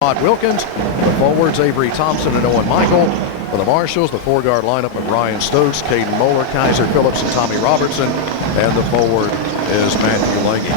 Todd Wilkins. The forwards, Avery Thompson and Owen Michael. For the Marshals, the four-guard lineup of Ryan Stokes, Caden Moeller, Kaiser Phillips, and Tommy Robertson. And the forward is Matthew Lange.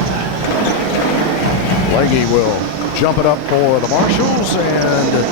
Lange will jump it up for the Marshals, and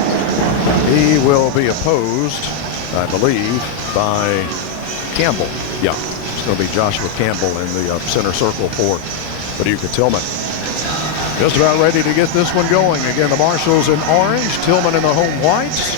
he will be opposed, I believe, by Campbell. Yeah, it's going to be Joshua Campbell in the center circle for Paducah Tilghman. Just about ready to get this one going. Again, the Marshals in orange, Tilghman in the home whites.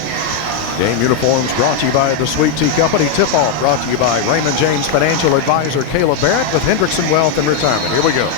Game uniforms brought to you by the Sweet Tea Company. Tip-off brought to you by Raymond James Financial Advisor Kayla Barrett with Hendrickson Wealth and Retirement. Here we go.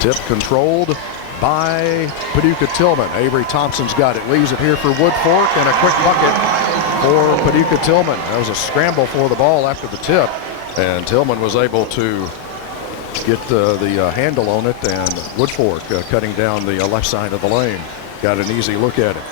Tip controlled by Paducah Tilghman. Avery Thompson's got it. Leaves it here for Woodfork, and a quick bucket for Paducah Tilghman. That was a scramble for the ball after the tip, and Tilghman was able to get the handle on it, and Woodfork cutting down the left side of the lane. Got an easy look at it.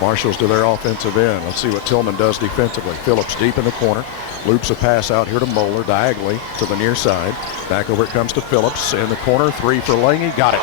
Marshals to their offensive end. Let's see what Tilghman does defensively. Phillips deep in the corner. Loops a pass out here to Moeller diagonally to the near side. Back over it comes to Phillips in the corner. Three for Lange. Got it.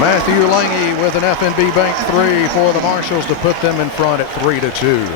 Matthew Lange with an FNB Bank three for the Marshals to put them in front at 3-2.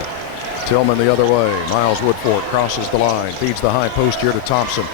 Tilghman the other way. Miles Woodfork crosses the line. Feeds the high post here to Thompson.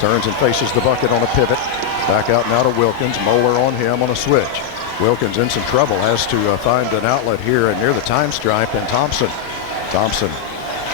Turns and faces the bucket on a pivot. Back out now to Wilkins. Moeller on him on a switch. Wilkins in some trouble. Has to find an outlet here near the time stripe. And Thompson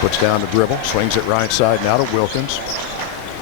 puts down the dribble. Swings it right side now to Wilkins.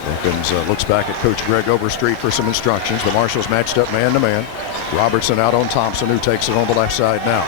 Wilkins looks back at Coach Greg Overstreet for some instructions. The Marshals matched up man-to-man. Robertson out on Thompson, who takes it on the left side now.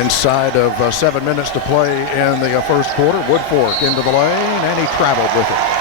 Inside of 7 minutes to play in the first quarter. Woodfork into the lane, and he traveled with it.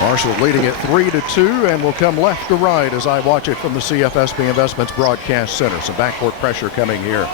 Marshall leading at 3-2, and will come left to right as I watch it from the CFSB Investments Broadcast Center. Some backcourt pressure coming here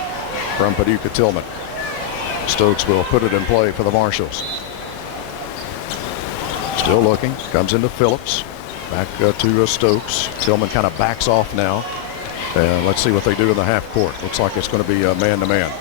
from Paducah Tilghman. Stokes will put it in play for the Marshals. Still looking, comes into Phillips. Back to Stokes. Tilghman kind of backs off now. And let's see what they do in the half court. Looks like it's going to be man-to-man.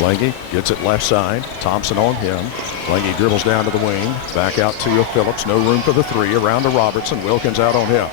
Lange gets it left side. Thompson on him. Lange dribbles down to the wing. Back out to Phillips. No room for the three. Around to Robertson. Wilkins out on him.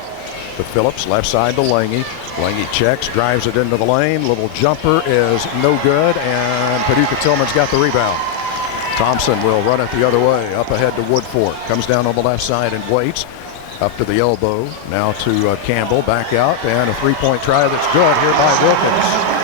To Phillips. Left side to Lange. Lange checks. Drives it into the lane. Little jumper is no good. And Paducah Tilghman's got the rebound. Thompson will run it the other way. Up ahead to Woodfork. Comes down on the left side and waits. Up to the elbow. Now to Campbell. Back out. And a three-point try that's good here by Wilkins.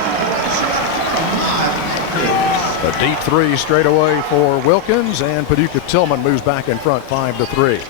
A deep three straight away for Wilkins, and Paducah Tilghman moves back in front 5-3.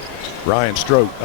Ryan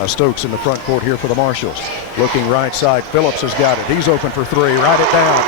Stokes in the front court here for the Marshals. Looking right side. Phillips has got it. He's open for three. Write it down.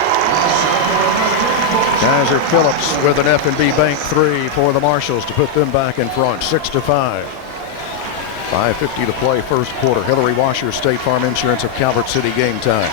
Kaiser Phillips with an F&B Bank three for the Marshals to put them back in front 6-5. 5:50 to play first quarter. Hillary Washer, State Farm Insurance of Calvert City, game time.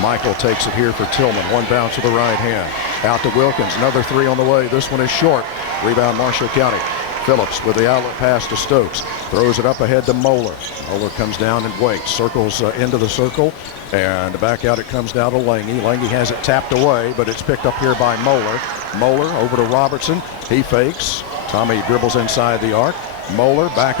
Michael takes it here for Tilghman. One bounce to the right hand. Out to Wilkins. Another three on the way. This one is short. Rebound Marshall County. Phillips with the outlet pass to Stokes. Throws it up ahead to Moeller. Moeller comes down and waits. Circles into the circle. And back out it comes down to Lange. Lange has it tapped away, but it's picked up here by Moeller. Moeller over to Robertson. He fakes. Tommy dribbles inside the arc. Moeller back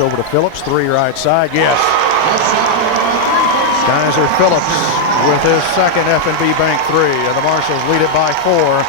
over to Phillips. Three right side. Yes. Kaiser Phillips with his second F&B Bank three, and the Marshals lead it by 4,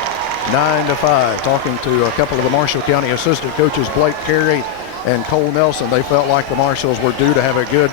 9-5. Talking to a couple of the Marshall County assistant coaches, Blake Carey and Cole Nelson, they felt like the Marshals were due to have a good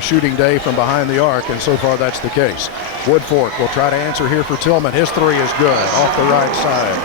shooting day from behind the arc, and so far that's the case. Woodfork will try to answer here for Tilghman. His three is good off the right side.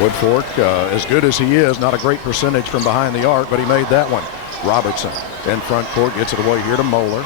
Woodfork, as good as he is, not a great percentage from behind the arc, but he made that one. Robertson in front court gets it away here to Moeller.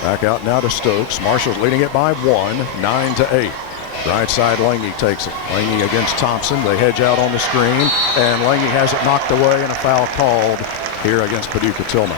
Back out now to Stokes. Marshals leading it by 1, 9-8. Right side Lange takes it. Lange against Thompson. They hedge out on the screen, and Lange has it knocked away, and a foul called here against Paducah Tilghman.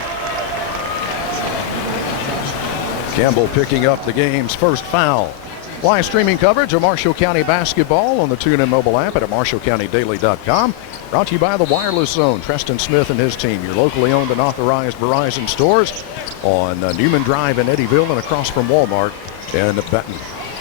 Campbell picking up the game's first foul. Live streaming coverage of Marshall County basketball on the TuneIn mobile app at MarshallCountyDaily.com. Brought to you by the Wireless Zone. Treston Smith and his team, your locally owned and authorized Verizon stores on Newman Drive in Eddyville and across from Walmart in Benton.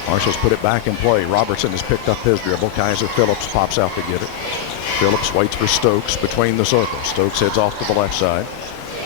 Marshals put it back in play. Robertson has picked up his dribble. Kaiser Phillips pops out to get it. Phillips waits for Stokes between the circles. Stokes heads off to the left side.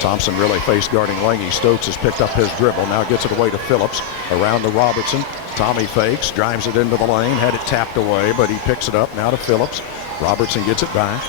Thompson really face guarding Lange. Stokes has picked up his dribble. Now gets it away to Phillips. Around to Robertson. Tommy fakes, drives it into the lane, had it tapped away, but he picks it up now to Phillips. Robertson gets it back.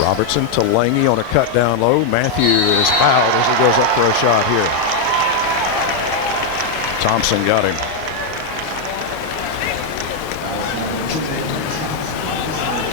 Robertson to Lange on a cut down low. Matthew is fouled as he goes up for a shot here. Thompson got him.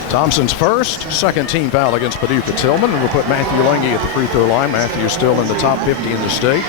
Thompson's first, second team foul against Paducah Tilghman, and will put Matthew Lange at the free throw line. Matthew is still in the top 50 in the state.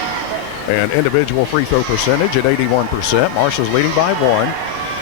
And individual free throw percentage at 81%. Marshall's leading by 1.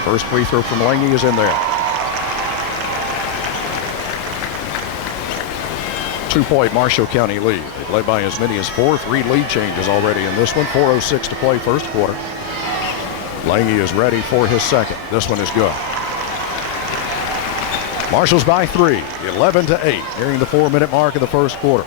First free throw from Lange is in there. 2-point Marshall County lead. They led by as many as 4. 3 lead changes already in this one. 4:06 to play first quarter. Lange is ready for his second. This one is good. Marshall's by 3, 11-8, nearing the 4-minute mark of the first quarter.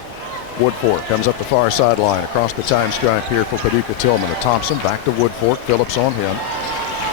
Woodfork comes up the far sideline across the time stripe here for Paducah Tilghman. To Thompson, back to Woodfork. Phillips on him.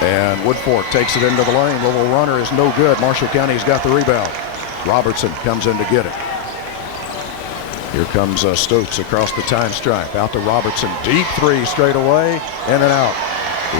And Woodfork takes it into the lane. Little runner is no good. Marshall County's got the rebound. Robertson comes in to get it. Here comes Stokes across the time stripe. Out to Robertson. Deep 3 straight away. In and out.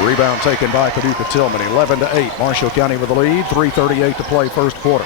Rebound taken by Paducah Tilghman. 11-8. Marshall County with the lead. 3:38 to play first quarter.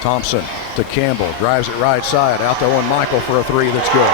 Thompson to Campbell. Drives it right side. Out to Owen Michael for a 3 that's good.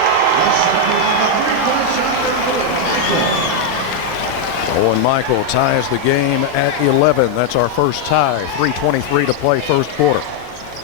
Owen Michael ties the game at 11. That's our first tie. 3:23 to play first quarter.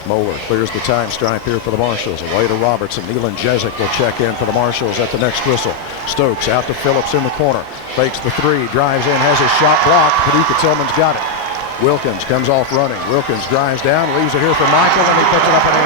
Moeller clears the time stripe here for the Marshals. Away to Robertson. Nealon Jezik will check in for the Marshals at the next whistle. Stokes out to Phillips in the corner. Fakes the 3. Drives in. Has his shot blocked. Paducah Tilghman's got it. Wilkins comes off running. Wilkins drives down. Leaves it here for Michael, and he puts it up and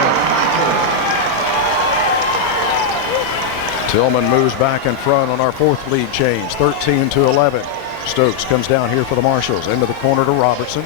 in. Tilghman moves back in front on our 4th lead change. 13-11. Stokes comes down here for the Marshals. Into the corner to Robertson.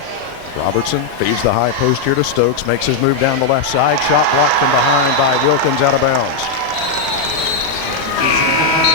Robertson feeds the high post here to Stokes. Makes his move down the left side. Shot blocked from behind by Wilkins, out of bounds.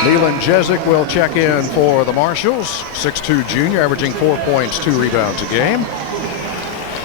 Nealon Jezik will check in for the Marshals. 6'2" junior, averaging 4 points, 2 rebounds a game.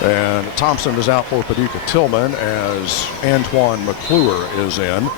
And Thompson is out for Paducah Tilghman as Antoine McClure is in.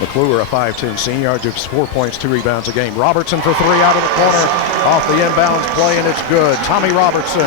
McClure, a 5'10" senior, averages 4 points, 2 rebounds a game. Robertson for 3 out of the corner, off the inbounds play, and it's good. Tommy Robertson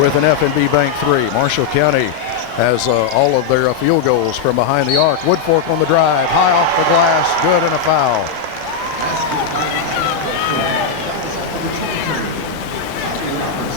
with an F&B Bank 3. Marshall County has all of their field goals from behind the arc. Woodfork on the drive, high off the glass, good, and a foul.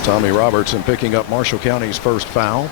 Tommy Robertson picking up Marshall County's first foul.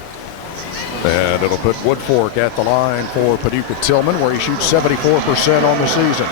And it'll put Woodfork at the line for Paducah Tilghman, where he shoots 74% on the season.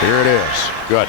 Here it is. Good.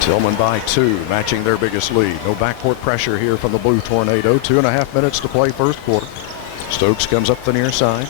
Tilghman by 2, matching their biggest lead. No backcourt pressure here from the Blue Tornado. 2.5 minutes to play first quarter. Stokes comes up the near side.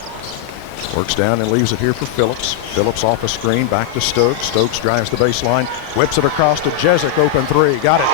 Works down and leaves it here for Phillips. Phillips off a screen, back to Stokes. Stokes drives the baseline, whips it across to Jezik, open 3. Got it.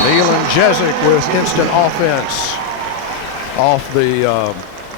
Nealon Jezik with instant offense off the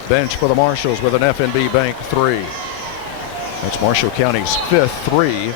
bench for the Marshals with an F&B Bank 3. That's Marshall County's 5th 3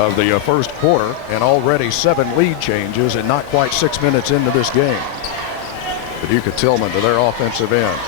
of the first quarter, and already 7 lead changes and not quite 6 minutes into this game. Paducah Tilghman to their offensive end.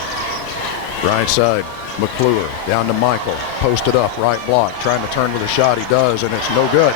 Right side, McClure down to Michael, posted up, right block, trying to turn with a shot. He does, and it's no good.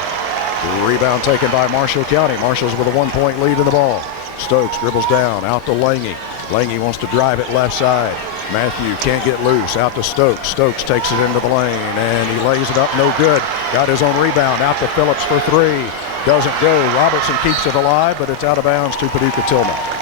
Rebound taken by Marshall County. Marshall's with a 1-point lead in the ball. Stokes dribbles down, out to Lange. Lange wants to drive it left side. Matthew can't get loose, out to Stokes. Stokes takes it into the lane, and he lays it up, no good. Got his own rebound, out to Phillips for 3. Doesn't go. Robertson keeps it alive, but it's out of bounds to Paducah Tilghman.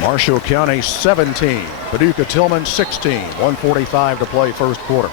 Marshall County 17, Paducah Tilghman 16. 1:45 to play first quarter.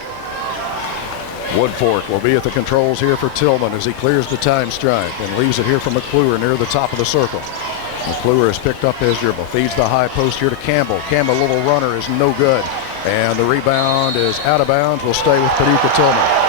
Woodfork will be at the controls here for Tilghman as he clears the time stripe and leaves it here for McClure near the top of the circle. McClure has picked up his dribble, feeds the high post here to Campbell. Campbell, little runner, is no good. And the rebound is out of bounds. Will stay with Paducah Tilghman.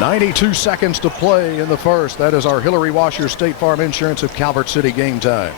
92 seconds to play in the first. That is our Hillary Washer State Farm Insurance of Calvert City game time.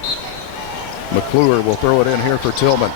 McClure will throw it in here for Tilghman.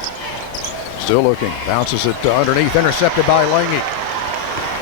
Still looking, bounces it underneath, intercepted by Lange.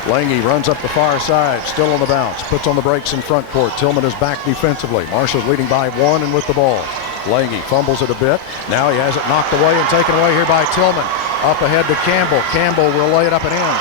Lange runs up the far side, still on the bounce, puts on the brakes in front court. Tilghman is back defensively. Marshall's leading by 1 and with the ball. Lange fumbles it a bit. Now he has it knocked away and taken away here by Tilghman. Up ahead to Campbell. Campbell will lay it up and in.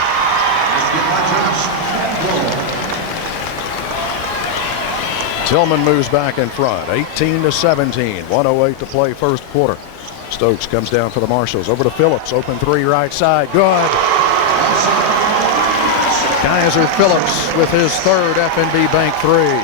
Tilghman moves back in front, 18-17. 1:08 to play first quarter. Stokes comes down for the Marshals. Over to Phillips. Open three right side. Good. Kaiser Phillips with his third FNB Bank three.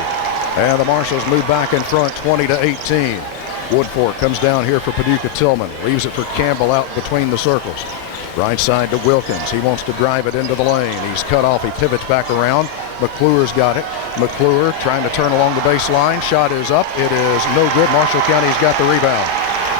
And the Marshals move back in front, 20-18. Woodfork comes down here for Paducah Tilghman. Leaves it for Campbell out between the circles. Right side to Wilkins. He wants to drive it into the lane. He's cut off. He pivots back around. McClure's got it. McClure trying to turn along the baseline. Shot is up. It is no good. Marshall County's got the rebound.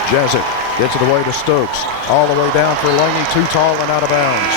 Jezik gets it away to Stokes. All the way down for Lange. Too tall and out of bounds.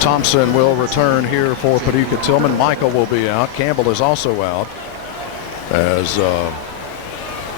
Thompson will return here for Paducah Tilghman. Michael will be out. Campbell is also out. As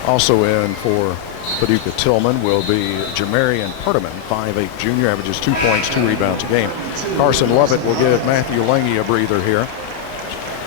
also in for Paducah Tilghman will be Jamarian Pertaman, 5'8" junior, averages 2 points, 2 rebounds a game. Carson Lovett will give Matthew Lange a breather here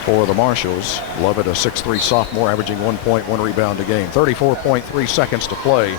for the Marshals. Lovett, a 6'3" sophomore, averaging 1 point, 1 rebound a game. 34.3 seconds to play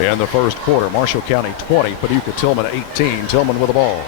in the first quarter. Marshall County 20, Paducah Tilghman 18. Tilghman with the ball.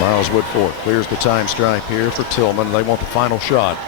Miles Woodfork clears the time stripe here for Tilghman. They want the final shot.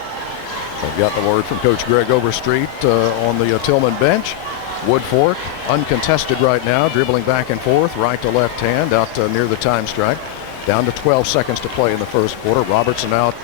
I've got the word from Coach Greg Overstreet on the Tilghman bench. Woodfork uncontested right now, dribbling back and forth, right to left hand, out near the time stripe. Down to 12 seconds to play in the first quarter. Robertson out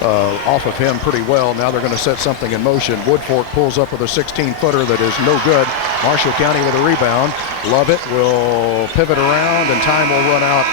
off of him pretty well. Now they're going to set something in motion. Woodfork pulls up with a 16-footer that is no good. Marshall County with a rebound. Lovett will pivot around, and time will run out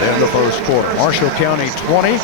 in the first quarter. Marshall County 20.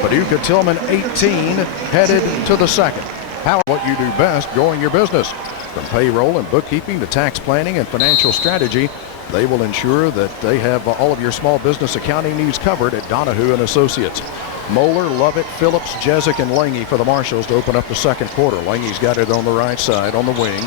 Paducah Tilghman 18, headed to the second. How what you do best, growing your business. From payroll and bookkeeping to tax planning and financial strategy, they will ensure that they have all of your small business accounting needs covered at Donohoo and Associates. Moeller, Lovett, Phillips, Jezik, and Lange for the Marshals to open up the second quarter. Lange's got it on the right side on the wing.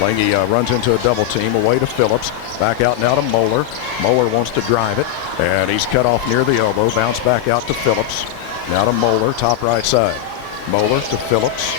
Lange runs into a double team away to Phillips. Back out now to Moeller. Moeller wants to drive it, and he's cut off near the elbow. Bounce back out to Phillips. Now to Moeller, top right side. Moeller to Phillips.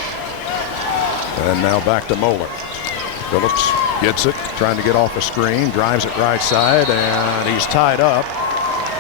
And now back to Moeller. Phillips gets it, trying to get off a screen, drives it right side, and he's tied up.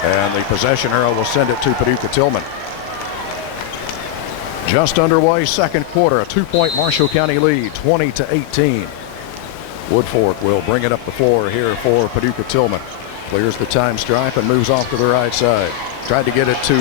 And the possession arrow will send it to Paducah Tilghman. Just underway, second quarter, a 2-point Marshall County lead, 20-18. Woodfork will bring it up the floor here for Paducah Tilghman. Clears the time stripe and moves off to the right side. Tried to get it to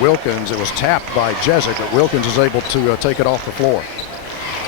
Wilkins. It was tapped by Jezik, but Wilkins is able to take it off the floor.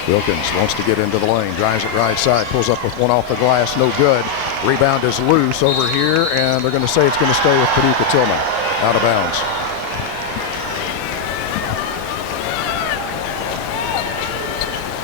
Wilkins wants to get into the lane, drives it right side, pulls up with one off the glass, no good. Rebound is loose over here, and they're going to say it's going to stay with Paducah Tilghman. Out of bounds.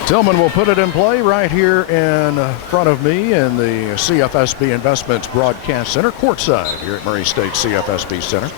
Tilghman will put it in play right here in front of me in the CFSB Investments Broadcast Center, courtside here at Murray State CFSB Center.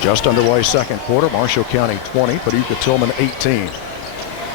Just underway second quarter, Marshall County 20, Paducah Tilghman 18.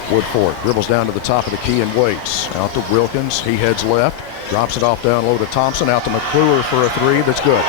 Woodfork dribbles down to the top of the key and waits. Out to Wilkins, he heads left, drops it off down low to Thompson, out to McClure for a three that's good.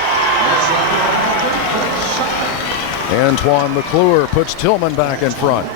Antoine McClure puts Tilghman back in front,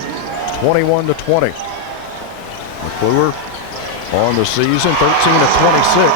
21-20. McClure on the season, 13-26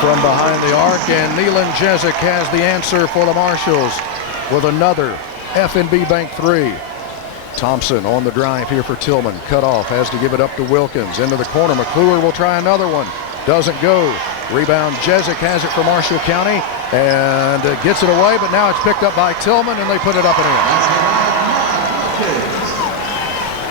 from behind the arc, and Neelan Jezik has the answer for the Marshals with another FNB Bank three. Thompson on the drive here for Tilghman, cut off, has to give it up to Wilkins, into the corner. McClure will try another one, doesn't go. Rebound, Jezik has it for Marshall County and gets it away, but now it's picked up by Tilghman and they put it up and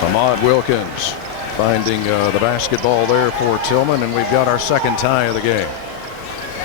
in. Ahmad Wilkins finding the basketball there for Tilghman, and we've got our second tie of the game.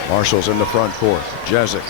Marshall's in the front court. Jezik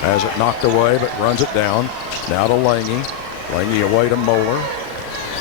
has it knocked away, but runs it down. Now to Lange. Lange away to Moeller.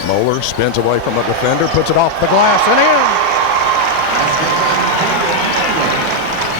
Moeller spins away from a defender, puts it off the glass and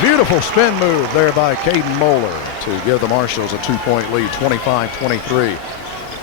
in. Beautiful spin move there by Caden Moeller to give the Marshals a 2-point lead, 25-23.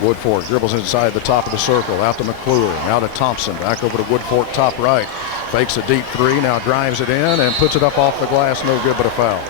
Woodfork dribbles inside the top of the circle, out to McClure, now to Thompson, back over to Woodfork, top right. Fakes a deep three, now drives it in and puts it up off the glass, no good but a foul.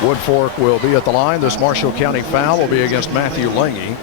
Woodfork will be at the line. This Marshall County foul will be against Matthew Lange.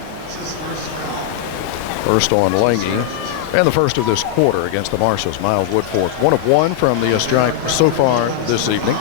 First on Lange. And the first of this quarter against the Marshals. Miles Woodfork, 1 of 1 from the stripe so far this evening.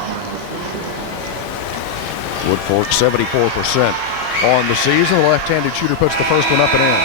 Woodfork 74% on the season. The left-handed shooter puts the first one up and in.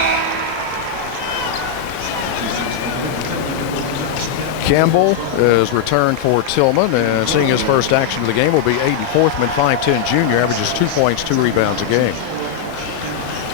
Campbell is returned for Tilghman, and seeing his first action of the game will be Aiden Forthman, 5'10" junior, averages 2 points, 2 rebounds a game.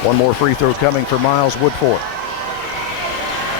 One more free throw coming for Miles Woodfork.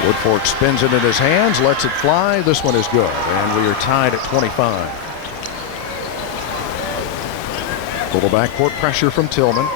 Woodfork spins it in his hands, lets it fly. This one is good, and we are tied at 25. Little backcourt pressure from Tilghman.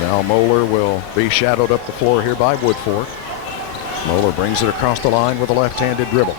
Now Moeller will be shadowed up the floor here by Woodfork. Moeller brings it across the line with a left-handed dribble.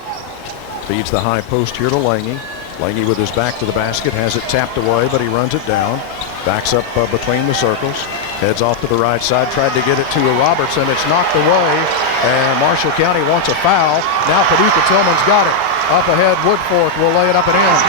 Feeds the high post here to Lange. Lange with his back to the basket, has it tapped away, but he runs it down. Backs up between the circles. Heads off to the right side, tried to get it to Robertson. It's knocked away, and Marshall County wants a foul. Now Paducah Tilghman's got it. Up ahead, Woodfork will lay it up and in.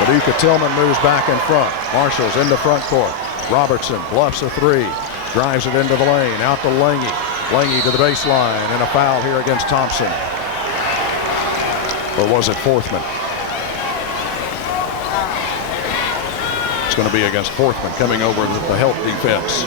Paducah Tilghman moves back in front. Marshall's in the front court. Robertson bluffs a three. Drives it into the lane, out to Lange. Lange to the baseline, and a foul here against Thompson. Or was it Forthman? It's going to be against Forthman, coming over the help defense.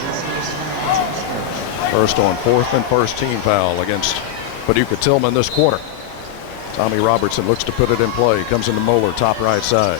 First on Forthman, first team foul against Paducah Tilghman this quarter. Tommy Robertson looks to put it in play. Comes into Moeller, top right side.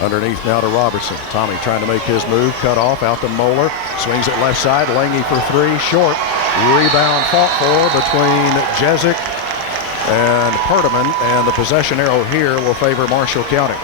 Underneath now to Robertson. Tommy trying to make his move. Cut off, out to Moeller. Swings it left side. Lange for three. Short. Rebound fought for between Jezik and Perdaman. And the possession arrow here will favor Marshall County.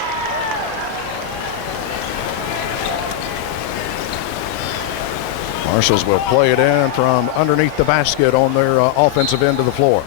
Marshals will play it in from underneath the basket on their offensive end of the floor.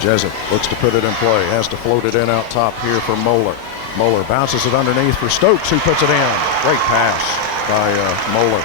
Jezik looks to put it in play. Has to float it in out top here for Moeller. Moeller bounces it underneath for Stokes, who puts it in. Great pass by Moeller.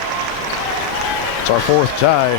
It's our fourth tie.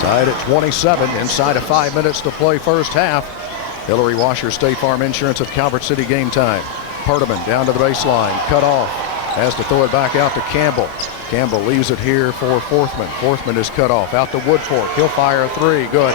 Tied at 27, inside of 5 minutes to play first half. Hillary Washer, State Farm Insurance of Calvert City, game time. Perdaman down to the baseline, cut off. Has to throw it back out to Campbell. Campbell leaves it here for Forthman. Forthman is cut off. Out to Woodfork. He'll fire a three. Good.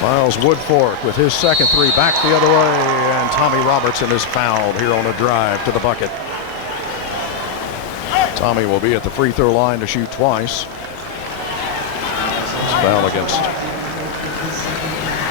Miles Woodfork with his second three back the other way, and Tommy Robertson is fouled here on a drive to the bucket. Tommy will be at the free throw line to shoot twice. It's foul against.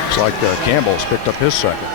Looks like Campbell's picked up his second.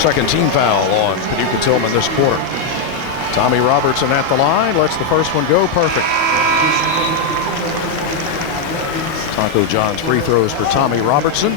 Second team foul on Paducah Tilghman this quarter. Tommy Robertson at the line, lets the first one go. Perfect. Taco John's free throws for Tommy Robertson.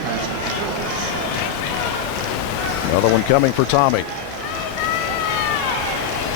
Another one coming for Tommy.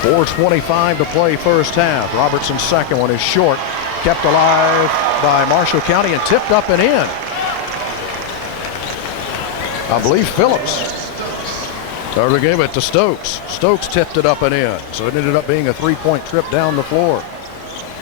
4:25 to play first half. Robertson's second one is short. Kept alive by Marshall County and tipped up and in. I believe Phillips. So they gave it to Stokes. Stokes tipped it up and in. So it ended up being a three-point trip down the floor.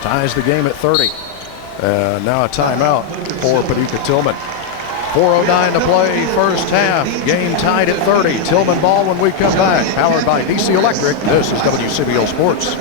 Ties the game at 30. Now a timeout for Paducah Tilghman. 4:09 to play first half. Game tied at 30. Tilghman ball when we come back. Powered by DC Electric. This is WCBL Sports.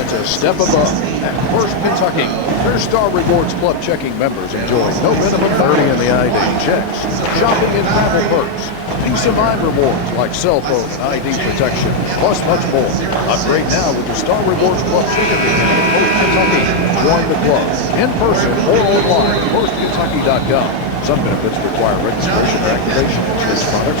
It's a step above at First Kentucky. Their Star Rewards Club checking members enjoy no minimum 30 in the ID checks, shopping and travel perks, peace of mind rewards like cell phone and ID protection, plus much more. Upgrade now with the Star Rewards Club certificate in First Kentucky. Join the club in person or online at firstkentucky.com. Some benefits require registration or activation. Insurance products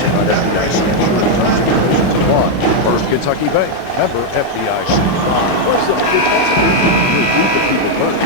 are not FDIC insured. Terms and conditions apply. First Kentucky Bank, member FDIC.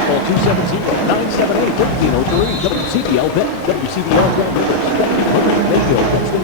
Call 270-978-1503. WCBL Bet. WCBL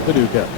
Paducah.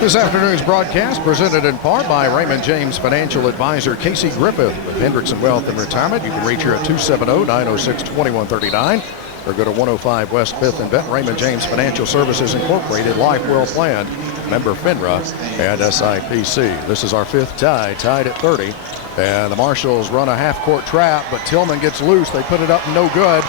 This afternoon's broadcast presented in part by Raymond James Financial Advisor Casey Griffith with Hendrickson Wealth and Retirement. You can reach her at 270-906-2139 or go to 105 West 5th and Benton. Raymond James Financial Services Incorporated. Life well planned. Member FINRA and SIPC. This is our fifth tie, tied at 30. And the Marshals run a half-court trap, but Tilghman gets loose. They put it up, no good.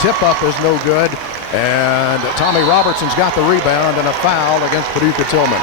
Tip-up is no good. And Tommy Robertson's got the rebound and a foul against Paducah Tilghman.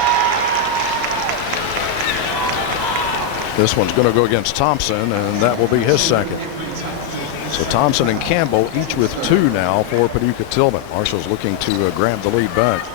This one's going to go against Thompson, and that will be his second. So Thompson and Campbell each with 2 now for Paducah Tilghman. Marshals looking to grab the lead back.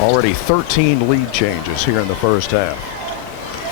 Already 13 lead changes here in the first half.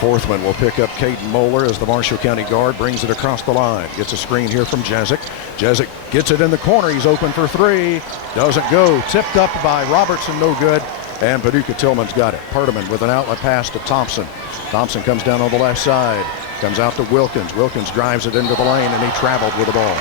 Forthman will pick up Caden Moeller as the Marshall County guard brings it across the line. Gets a screen here from Jezik. Jezik gets it in the corner. He's open for 3. Doesn't go. Tipped up by Robertson. No good. And Paducah Tilghman's got it. Perdaman with an outlet pass to Thompson. Thompson comes down on the left side. Comes out to Wilkins. Wilkins drives it into the lane, and he traveled with the ball.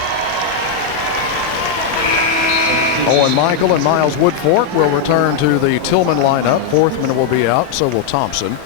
Owen Michael and Miles Woodfork will return to the Tilghman lineup. Forthman will be out, so will Thompson.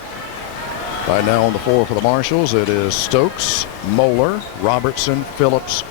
Right now on the floor for the Marshals, it is Stokes, Moeller, Robertson, Phillips,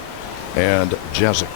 and Jezik.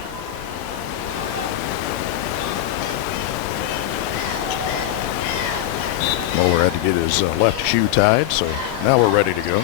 Moeller had to get his left shoe tied, so now we're ready to go.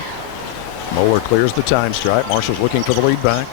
Moeller clears the time stripe. Marshall's looking for the lead back.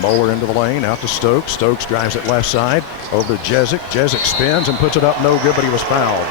Moeller into the lane, out to Stokes. Stokes drives it left side, over to Jezik. Jezik spins and puts it up, no good, but he was fouled.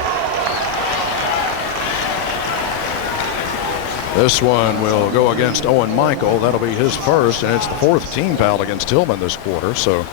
This one will go against Owen Michael. That'll be his first, and it's the 4th team foul against Tilghman this quarter. So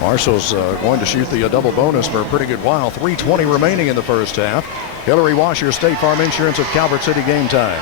Marshall's going to shoot the double bonus for a pretty good while. 3:20 remaining in the first half. Hillary Washer, State Farm Insurance of Calvert City, game time.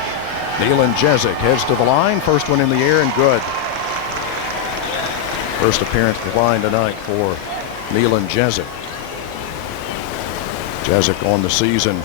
Nealon Jezik heads to the line. First one in the air and good. First appearance at the line tonight for Nealon Jezik. Jezik on the season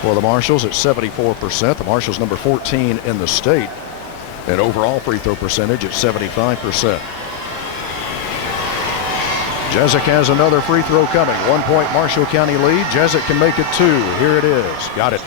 for the Marshals at 74%. The Marshals number 14 in the state. And overall free throw percentage at 75%. Jezik has another free throw coming. 1-point Marshall County lead. Jezik can make it 2. Here it is. Got it.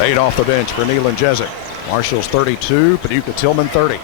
8 off the bench for Nealon Jezik. Marshals 32, Paducah Tilghman 30.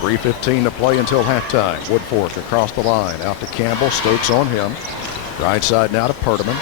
3:15 to play until halftime. Woodfork across the line. Out to Campbell. Stokes on him. Right side now to Perdaman.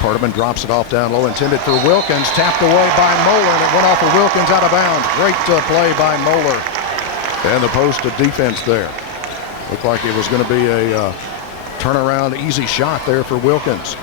Perdaman drops it off down low. Intended for Wilkins. Tapped away by Moeller, and it went off of Wilkins out of bounds. Great play by Moeller. And the post of defense there. Looked like it was going to be a turnaround, easy shot there for Wilkins.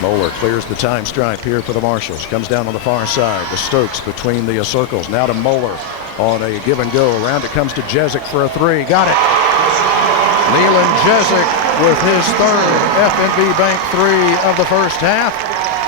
Moeller clears the time stripe here for the Marshals. Comes down on the far side to Stokes between the circles. Now to Moeller on a give and go. Around it comes to Jezik for a 3. Got it. Nealon Jezik with his 3rd FNB Bank 3 of the first half.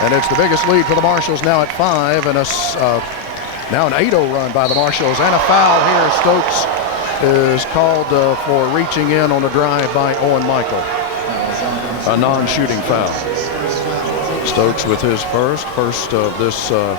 And it's the biggest lead for the Marshals now at 5. And now an 8-0 run by the Marshals. And a foul here. Stokes is called for reaching in on a drive by Owen Michael. A non-shooting foul. Stokes with his first of this, or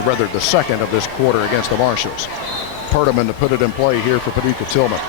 rather the second of this quarter against the Marshals. Perdaman to put it in play here for Paducah Tilghman.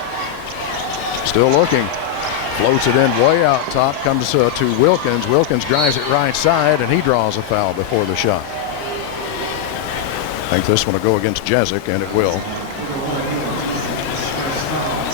Still looking. Floats it in way out top. Comes to Wilkins. Wilkins drives it right side, and he draws a foul before the shot. I think this one will go against Jezik, and it will.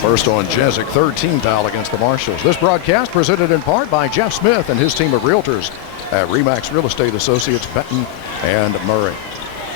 First on Jezik, 3rd team foul against the Marshals. This broadcast presented in part by Jeff Smith and his team of realtors at Remax Real Estate Associates, Benton and Murray.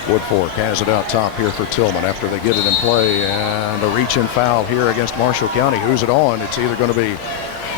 Woodfork has it out top here for Tilghman after they get it in play, and a reach-in foul here against Marshall County. Who's it on? It's either going to be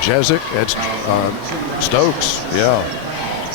Jezik, it's Stokes, yeah.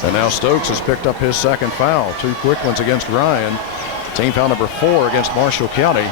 And now Stokes has picked up his 2nd foul. 2 quick ones against Ryan. Team foul number 4 against Marshall County.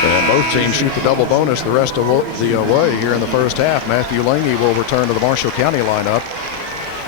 And both teams shoot the double bonus the rest of the way here in the first half. Matthew Lange will return to the Marshall County lineup.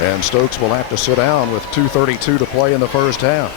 And Stokes will have to sit down with 2:32 to play in the first half.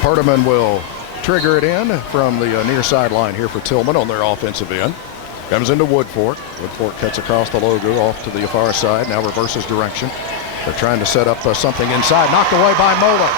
Perdaman will trigger it in from the near sideline here for Tilghman on their offensive end. Comes into Woodfork. Woodfork cuts across the logo off to the far side. Now reverses direction. They're trying to set up something inside. Knocked away by Moeller.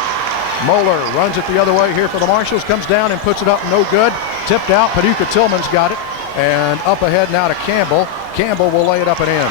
Moeller runs it the other way here for the Marshals. Comes down and puts it up. No good. Tipped out. Paducah Tilghman's got it. And up ahead now to Campbell. Campbell will lay it up and in.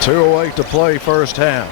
2:08 to play first half.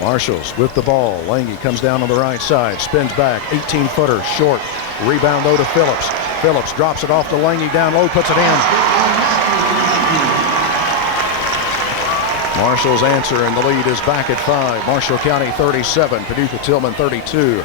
Marshals with the ball. Lange comes down on the right side. Spins back. 18-footer short. Rebound though to Phillips. Phillips drops it off to Lange down low. Puts it in. Marshals answer, and the lead is back at 5. Marshall County 37, Paducah Tilghman 32.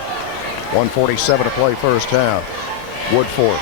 1:47 to play first half. Woodfork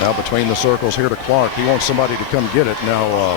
now between the circles here to Clark. He wants somebody to come get it. Now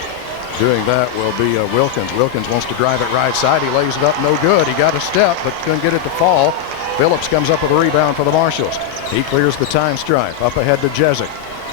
Doing that will be Wilkins. Wilkins wants to drive it right side. He lays it up, no good. He got a step, but couldn't get it to fall. Phillips comes up with a rebound for the Marshals. He clears the time stripe. Up ahead to Jezik.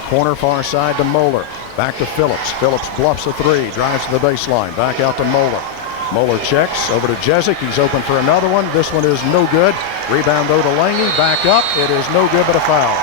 Corner far side to Moeller. Back to Phillips. Phillips bluffs a three. Drives to the baseline. Back out to Moeller. Moeller checks. Over to Jezik. He's open for another one. This one is no good. Rebound though to Lange. Back up. It is no good, but a foul.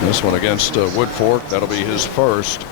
This one against Woodfork. That'll be his first.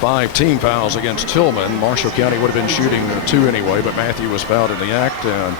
5 team fouls against Tilghman. Marshall County would have been shooting 2 anyway, but Matthew was fouled in the act, and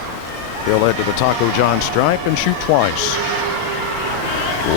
he'll head to the Taco John stripe and shoot twice.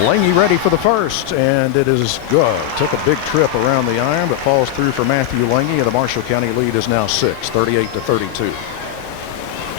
Lange ready for the first, and it is good. Took a big trip around the iron, but falls through for Matthew Lange, and the Marshall County lead is now 6, 38-32.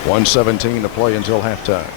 1:17 to play until halftime.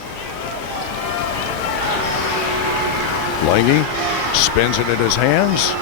Lange spins it in his hands.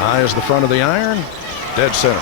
Eyes the front of the iron. Dead center.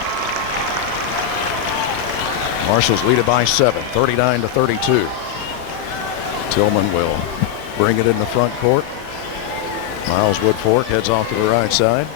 Marshals lead it by 7, 39-32. Tilghman will bring it in the front court. Miles Woodfork heads off to the right side.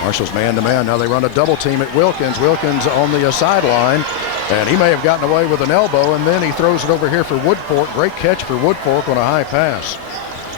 Marshals man-to-man. Now they run a double team at Wilkins. Wilkins on the sideline, and he may have gotten away with an elbow, and then he throws it over here for Woodfork. Great catch for Woodfork on a high pass.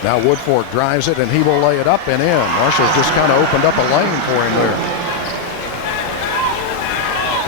Now Woodfork drives it, and he will lay it up and in. Marshals just kind of opened up a lane for him there.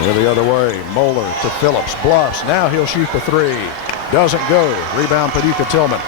The other way, Moeller to Phillips, bluffs. Now he'll shoot the three. Doesn't go. Rebound Paducah Tilghman.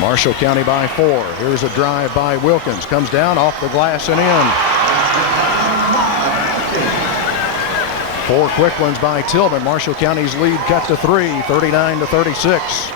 Marshall County by 4. Here's a drive by Wilkins. Comes down off the glass and in. 4 quick ones by Tilghman. Marshall County's lead cut to 3, 39-36.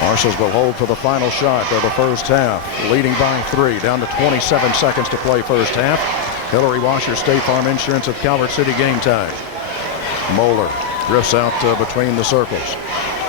Marshals will hold for the final shot of the first half, leading by 3, down to 27 seconds to play first half. Hillary Washer, State Farm Insurance of Calvert City, game time. Moeller drifts out between the circles.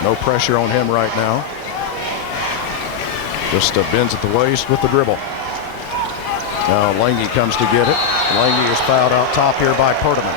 No pressure on him right now. Just bends at the waist with the dribble. Now Lange comes to get it. Lange is fouled out top here by Perdaman.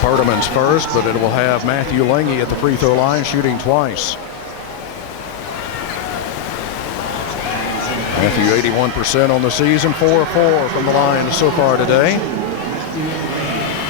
Perdaman's first, but it will have Matthew Lange at the free throw line shooting twice. Matthew 81% on the season, 4-4 from the line so far today.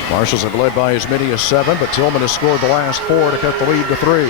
Marshals have led by as many as 7, but Tilghman has scored the last 4 to cut the lead to 3.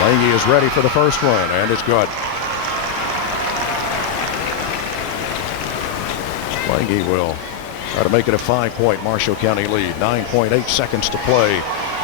Lange is ready for the first one, and it's good. Lange will try to make it a 5-point Marshall County lead. 9.8 seconds to play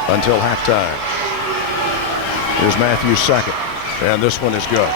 until halftime. Here's Matthew's second, and this one is good.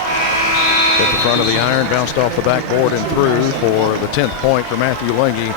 Hit the front of the iron, bounced off the backboard and through for the 10th point for Matthew Lange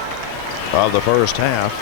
of the first half.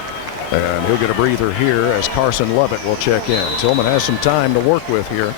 And he'll get a breather here as Carson Lovett will check in. Tilghman has some time to work with here.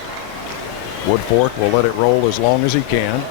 Woodfork will let it roll as long as he can.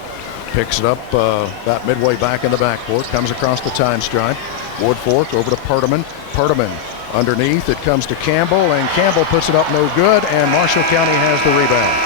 Picks it up about midway back in the backcourt. Comes across the time stripe. Woodfork over to Perdaman. Perdaman underneath. It comes to Campbell, and Campbell puts it up no good, and Marshall County has the rebound.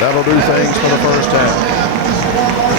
That'll do things for the first half.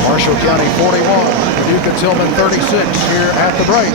Marshall County 41, Paducah Tilghman 36 here at the break.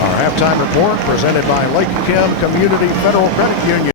Our halftime report presented by Lake Kim Community Federal Credit Union.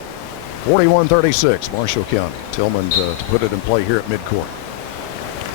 41-36, Marshall County. Tilghman to put it in play here at midcourt.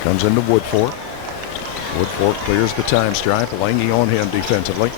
Comes into Woodfork. Woodfork clears the time stripe. Lange on him defensively.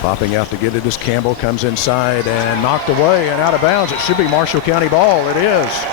Popping out to get it as Campbell comes inside and knocked away and out of bounds. It should be Marshall County ball. It is.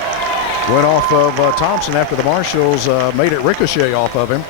Went off of Thompson after the Marshals made it ricochet off of him.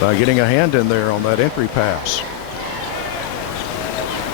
By getting a hand in there on that entry pass.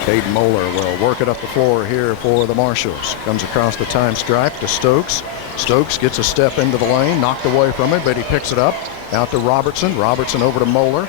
Caden Moeller will work it up the floor here for the Marshals. Comes across the time stripe to Stokes. Stokes gets a step into the lane, knocked away from it, but he picks it up. Out to Robertson. Robertson over to Moeller.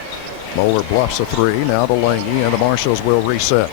Moeller bluffs a 3. Now to Lange, and the Marshals will reset.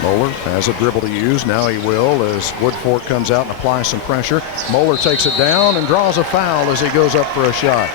Moeller has a dribble to use. Now he will as Woodfork comes out and applies some pressure. Moeller takes it down and draws a foul as he goes up for a shot.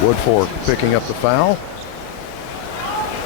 Woodfork picking up the foul.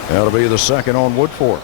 That'll be the second on Woodfork.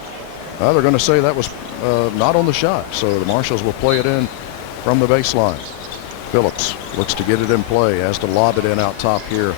Well, they're going to say that was not on the shot, so the Marshals will play it in from the baseline. Phillips looks to get it in play, has to lob it in out top here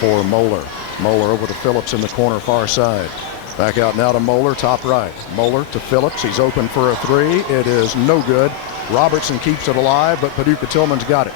for Moeller. Moeller over to Phillips in the corner far side. Back out now to Moeller, top right. Moeller to Phillips. He's open for a three. It is no good. Robertson keeps it alive, but Paducah Tilghman's got it.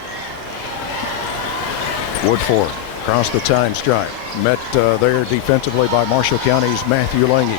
Woodford across the time stripe. Met there defensively by Marshall County's Matthew Lange.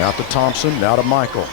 Out to Thompson, now to Michael.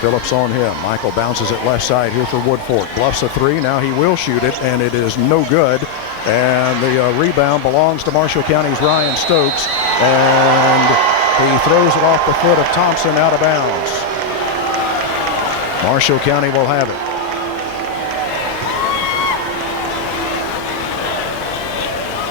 Phillips on him. Michael bounces it left side here for Woodford. Bluffs a three. Now he will shoot it, and it is no good. And the rebound belongs to Marshall County's Ryan Stokes. And he throws it off the foot of Thompson out of bounds. Marshall County will have it.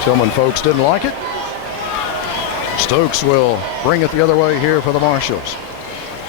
Tilghman folks didn't like it. Stokes will bring it the other way here for the Marshals.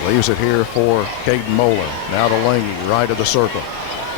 Leaves it here for Caden Moeller. Now to Lange, right of the circle.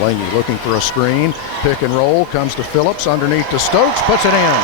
Lange looking for a screen. Pick and roll. Comes to Phillips. Underneath to Stokes. Puts it in.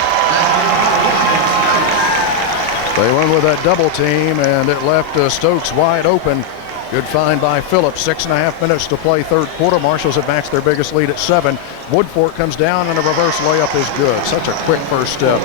They went with that double team, and it left Stokes wide open. Good find by Phillips. 6.5 minutes to play third quarter. Marshals have matched their biggest lead at 7. Woodford comes down, and a reverse layup is good. Such a quick first step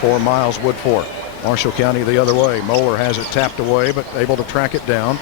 for Miles Woodford. Marshall County the other way. Moeller has it tapped away, but able to track it down.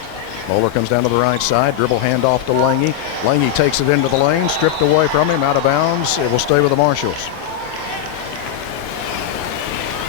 Moeller comes down to the right side. Dribble handoff to Lange. Lange takes it into the lane. Stripped away from him. Out of bounds. It will stay with the Marshals.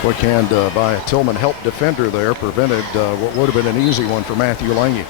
Quick hand by a Tilghman help defender there. Prevented what would have been an easy one for Matthew Lange.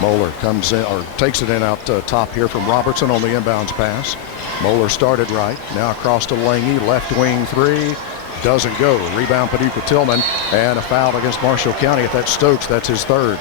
Moeller comes in, or takes it in out top here from Robertson on the inbounds pass. Moeller started right. Now across to Lange. Left wing three. Doesn't go. Rebound Paducah Tilghman, and a foul against Marshall County. If that's Stokes, that's his third.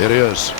It is.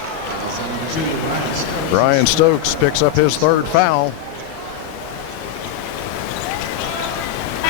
Ryan Stokes picks up his third foul.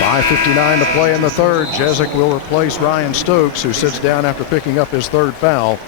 5:59 to play in the third. Jezik will replace Ryan Stokes, who sits down after picking up his third foul.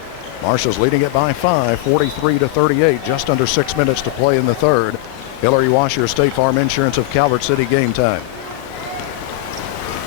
Marshall's leading it by 5, 43-38. Just under 6 minutes to play in the third. Hillary Washer, State Farm Insurance of Calvert City, game time.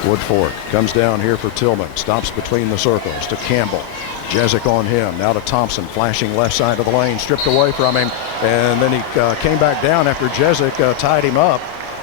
Woodford comes down here for Tilghman. Stops between the circles to Campbell. Jezik on him. Now to Thompson, flashing left side of the lane. Stripped away from him. And then he came back down after Jezik tied him up.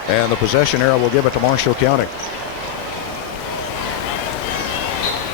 And the possession arrow will give it to Marshall County.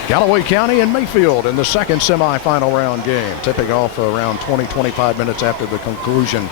Galloway County and Mayfield in the second semifinal round game. Tipping off around 20-25 minutes after the conclusion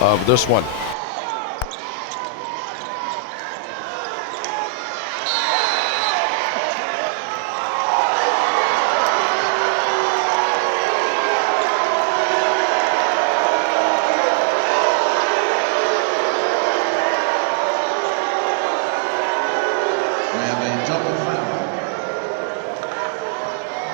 of this one.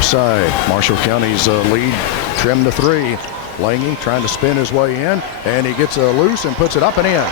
Side. Marshall County's lead trimmed to 3. Lange trying to spin his way in, and he gets loose and puts it up and in.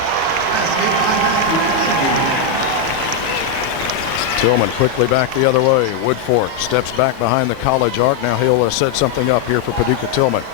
Tilghman quickly back the other way. Woodford steps back behind the college arc. Now he'll set something up here for Paducah Tilghman.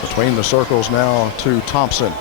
Between the circles now to Thompson.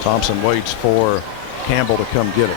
Thompson waits for Campbell to come get it.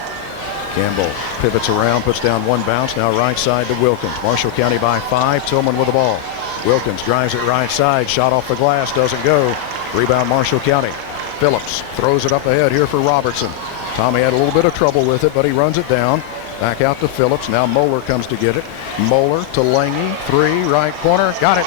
Campbell pivots around, puts down one bounce. Now right side to Wilkins. Marshall County by 5. Tilghman with the ball. Wilkins drives it right side. Shot off the glass. Doesn't go. Rebound Marshall County. Phillips throws it up ahead here for Robertson. Tommy had a little bit of trouble with it, but he runs it down. Back out to Phillips. Now Moeller comes to get it. Moeller to Lange. 3, right corner. Got it.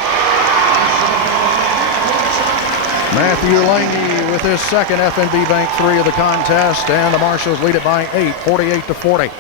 Matthew Lange with his second FNB Bank 3 of the contest, and the Marshals lead it by 8, 48-40.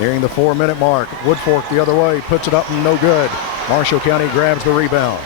Nearing the 4-minute mark. Woodfork the other way, puts it up and no good. Marshall County grabs the rebound.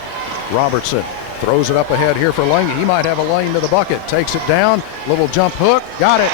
Robertson throws it up ahead here for Lange. He might have a lane to the bucket. Takes it down. Little jump hook. Got it.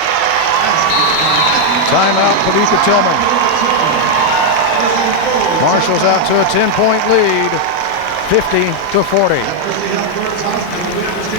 Timeout, Paducah Tilghman. Marshall's out to a 10-point lead, 50-40.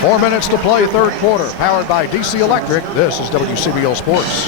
4 minutes to play, third quarter. Powered by DC Electric. This is WCBL Sports.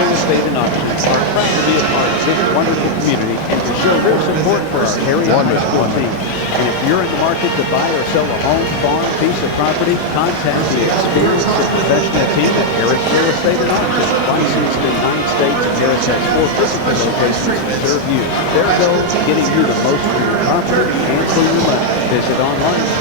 Real estate and auctions are proud to be a part of this wonderful community and to show their support for our area high school team. And if you're in the market to buy or sell a home, farm, piece of property, contact the experienced and professional team at Harris Real Estate and Auctions. Licensed in 9 states, and Harris has 4 physical locations to serve you. Their goal is getting you the most for your property and for your money. Visit online at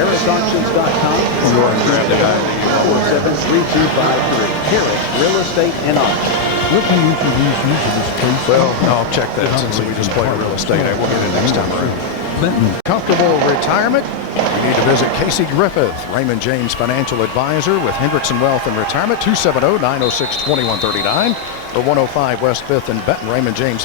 harrisauctions.com or 473253. Harris Real Estate and Auctions. What do you introduce you to this place? Well, I'll check that since we just played real estate. We'll get it next time around. Comfortable retirement? You need to visit Casey Griffith, Raymond James Financial Advisor with Hendrickson Wealth and Retirement, 270-906-2139 or 105 West 5th in Benton. Raymond James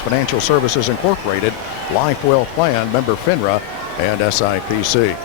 Financial Services Incorporated, Life Wealth Plan, member FINRA and SIPC.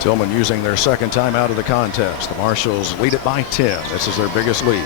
Tilghman using their second time out of the contest. The Marshals lead it by 10. This is their biggest lead.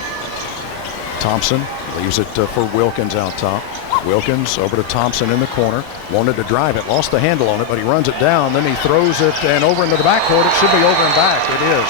Thompson leaves it for Wilkins out top. Wilkins over to Thompson in the corner. Wanted to drive it, lost the handle on it, but he runs it down. Then he throws it and over into the backcourt. It should be over and back. It is.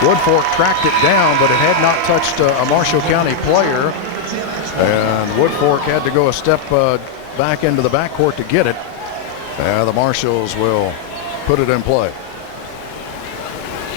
Woodfork tracked it down, but it had not touched a Marshall County player. And Woodfork had to go a step back into the backcourt to get it. The Marshals will put it in play.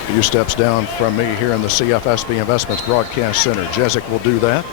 A few steps down from me here in the CFSB Investments Broadcast Center. Jezik will do that.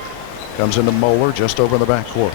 Comes into Moeller just over in the backcourt.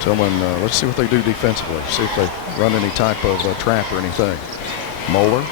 Tilghman, let's see what they do defensively. See if they run any type of trap or anything. Moeller,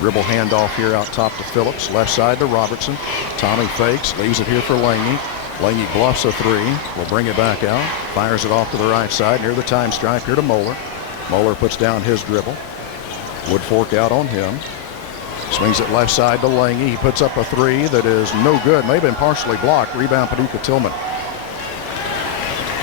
dribble handoff here out top to Phillips. Left side to Robertson. Tommy fakes, leaves it here for Lange. Lange bluffs a 3, will bring it back out. Fires it off to the right side near the time stripe here to Moeller. Moeller puts down his dribble. Woodfork out on him. Swings it left side to Lange. He puts up a 3 that is no good. May have been partially blocked. Rebound Paducah Tilghman.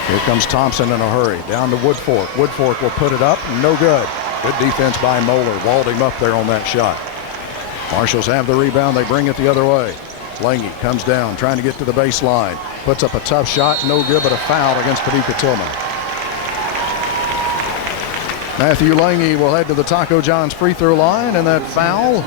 Here comes Thompson in a hurry. Down to Woodfork. Woodfork will put it up. No good. Good defense by Moeller. Walled him up there on that shot. Marshals have the rebound. They bring it the other way. Lange comes down trying to get to the baseline. Puts up a tough shot. No good, but a foul against Paducah Tilghman. Matthew Lange will head to the Taco John's free throw line, and that foul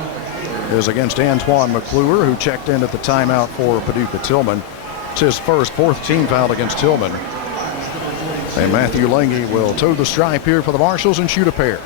is against Antoine McClure, who checked in at the timeout for Paducah Tilghman. It's his fourth team foul against Tilghman. And Matthew Lange will toe the stripe here for the Marshals and shoot a pair.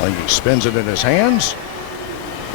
Lange spins it in his hands.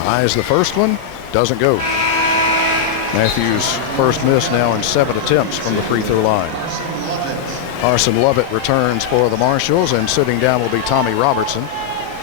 Eyes the first one. Doesn't go. Matthew's first miss now in 7 attempts from the free throw line. Arson Lovett returns for the Marshals, and sitting down will be Tommy Robertson.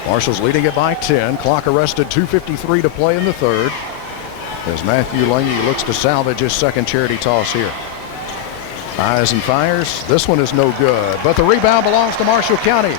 Marshals leading it by 10. Clock arrested, 2:53 to play in the third. As Matthew Lange looks to salvage his second charity toss here. Eyes and fires. This one is no good, but the rebound belongs to Marshall County.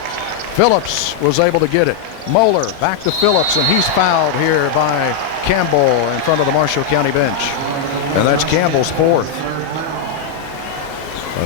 Phillips was able to get it. Moeller back to Phillips, and he's fouled here by Campbell in front of the Marshall County bench. And that's Campbell's 4th.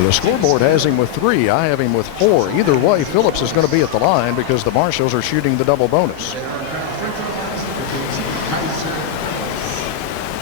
The scoreboard has him with 3. I have him with 4. Either way, Phillips is going to be at the line because the Marshals are shooting the double bonus.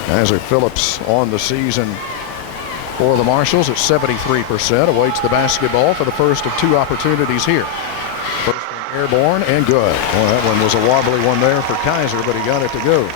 Azar Phillips on the season for the Marshals at 73%. Awaits the basketball for the first of 2 opportunities here. First one airborne and good. Well, that one was a wobbly one there for Kaiser, but he got it to go.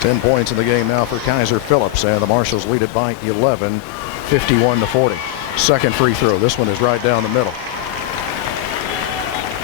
10 points in the game now for Kaiser Phillips, and the Marshals lead it by 11. 51-40. Second free throw. This one is right down the middle.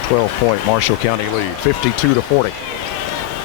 12-point Marshall County lead. 52-40.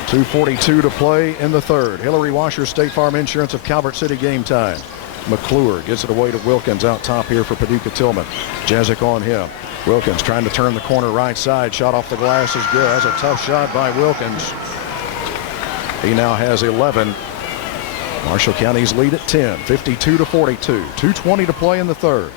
2:42 to play in the third. Hillary Washer, State Farm Insurance of Calvert City, game time. McClure gets it away to Wilkins out top here for Paducah Tilghman. Jezik on him. Wilkins trying to turn the corner right side. Shot off the glass is good. That's a tough shot by Wilkins. He now has 11. Marshall County's lead at 10, 52-42. 2:20 to play in the third.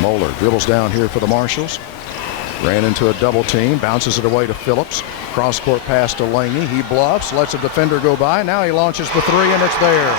Moeller dribbles down here for the Marshals. Ran into a double team, bounces it away to Phillips. Cross court pass to Lange. He bluffs, lets a defender go by. Now he launches the three, and it's there.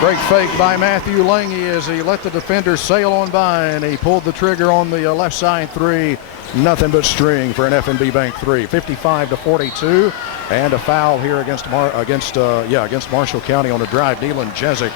Great fake by Matthew Lange as he let the defender sail on by, and he pulled the trigger on the left side three. Nothing but string for an F&B Bank three. 55-42, and a foul here against Marshall County on the drive. Nealon Jezik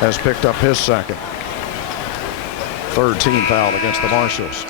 has picked up his second. Third team foul against the Marshals.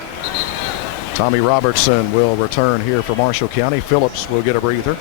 Tommy Robertson will return here for Marshall County. Phillips will get a breather.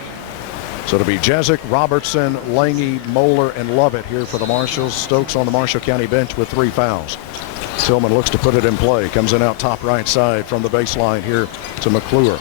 So it'll be Jezik, Robertson, Lange, Moeller, and Lovett here for the Marshals. Stokes on the Marshall County bench with 3 fouls. Tilghman looks to put it in play. Comes in out top right side from the baseline here to McClure.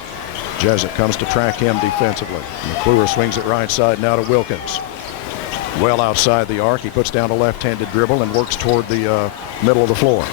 Jezik comes to track him defensively. McClure swings it right side now to Wilkins. Well outside the arc. He puts down a left-handed dribble and works toward the middle of the floor.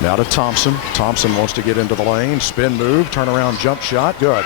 Now to Thompson. Thompson wants to get into the lane. Spin move, turnaround jump shot. Good.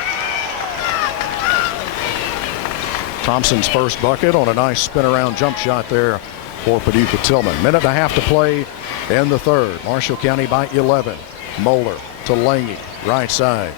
Thompson's first bucket on a nice spin around jump shot there for Paducah Tilghman. Minute and a half to play in the third. Marshall County by 11. Moeller to Lange, right side.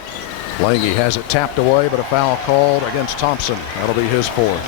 Lange has it tapped away, but a foul called against Thompson. That'll be his fourth.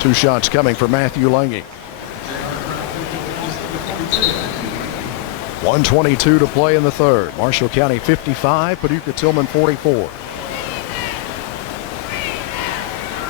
2 shots coming for Matthew Lange. 1:22 to play in the third. Marshall County 55, Paducah Tilghman 44.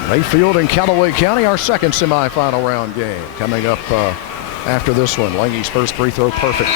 Mayfield and Callaway County, our second semifinal round game. Coming up after this one. Lange's first free throw perfect.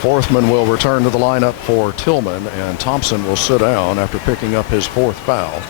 Forthman will return to the lineup for Tilghman, and Thompson will sit down after picking up his 4th foul.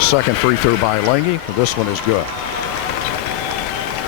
Second free throw by Lange. This one is good.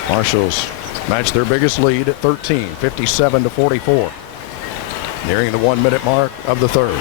Marshals match their biggest lead at 13, 57-44. Nearing the 1-minute mark of the third.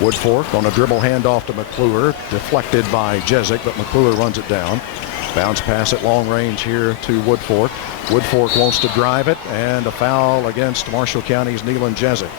Woodfork on a dribble handoff to McClure. Deflected by Jezik, but McClure runs it down. Bounce pass at long range here to Woodfork. Woodfork wants to drive it, and a foul against Marshall County's Nealon Jezik.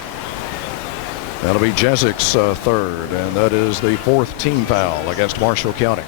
That'll be Jezik's third, and that is the 4th team foul against Marshall County.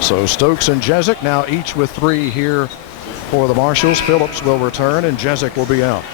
So Stokes and Jezik now each with 3 here for the Marshals. Phillips will return, and Jezik will be out.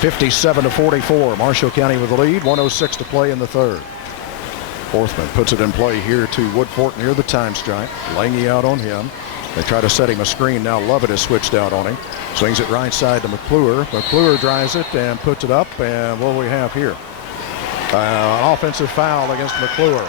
57-44. Marshall County with the lead. 1:06 to play in the third. Forthman puts it in play here to Woodfork near the time stripe. Lange out on him. They try to set him a screen. Now Lovett has switched out on him. Swings it right side to McClure. McClure drives it and puts it up. And what do we have here? An offensive foul against McClure.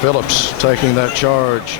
Phillips taking that charge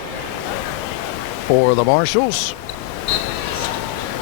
for the Marshals.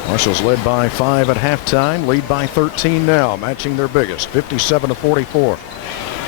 Marshals led by 5 at halftime, lead by 13 now, matching their biggest, 57-44.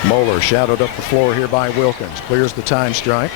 Moeller shadowed up the floor here by Wilkins, clears the time strike,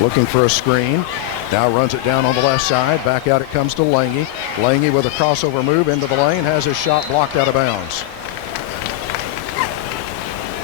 looking for a screen. Now runs it down on the left side, back out it comes to Lange. Lange with a crossover move into the lane, has his shot blocked out of bounds.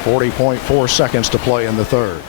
40.4 seconds to play in the third.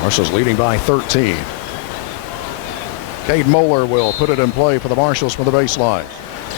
Marshals leading by 13. Cade Moeller will put it in play for the Marshals from the baseline.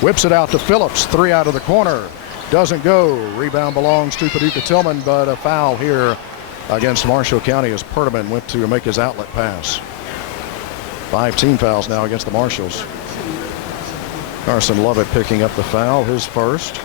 Whips it out to Phillips. 3 out of the corner. Doesn't go. Rebound belongs to Paducah Tilghman, but a foul here against Marshall County as Perdaman went to make his outlet pass. 5 team fouls now against the Marshals. Carson Lovett picking up the foul, his first.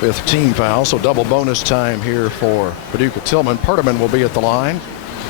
5th team foul, so double bonus time here for Paducah Tilghman. Perdaman will be at the line.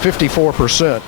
54%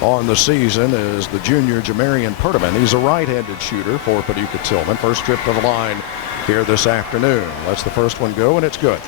on the season is the junior Jamarian Perdaman. He's a right-handed shooter for Paducah Tilghman. First trip to the line here this afternoon. Lets the first one go, and it's good.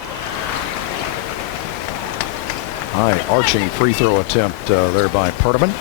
High arching free throw attempt there by Perdaman.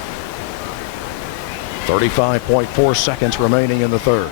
35.4 seconds remaining in the third.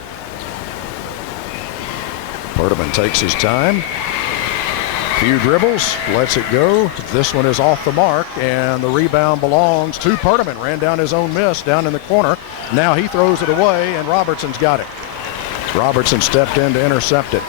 Perdaman takes his time. Few dribbles, lets it go. This one is off the mark, and the rebound belongs to Perdaman. Ran down his own miss down in the corner. Now he throws it away, and Robertson's got it. Robertson stepped in to intercept it.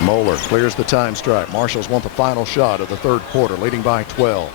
Moeller clears the time stripe. Marshals want the final shot of the third quarter, leading by 12.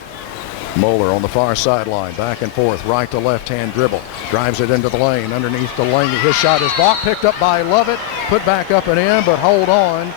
Moeller on the far sideline, back and forth, right to left hand dribble, drives it into the lane, underneath the lane. His shot is blocked, picked up by Lovett, put back up and in, but hold on.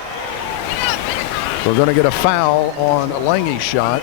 We're going to get a foul on Lange's shot.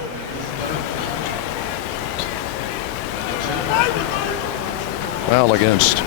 Foul against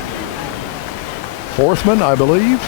Forthman, I believe.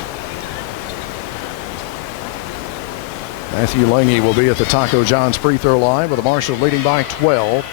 Matthew Lange will be at the Taco John's free throw line with the Marshals leading by 12.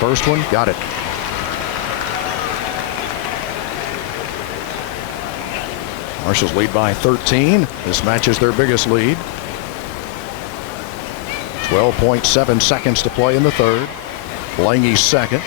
First one, got it. Marshals lead by 13. This matches their biggest lead. 12.7 seconds to play in the third. Lange's second.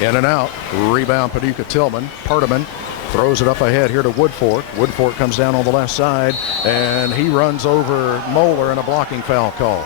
In and out. Rebound Paducah Tilghman. Perdaman throws it up ahead here to Woodfork. Woodfork comes down on the left side, and he runs over Moeller and a blocking foul call.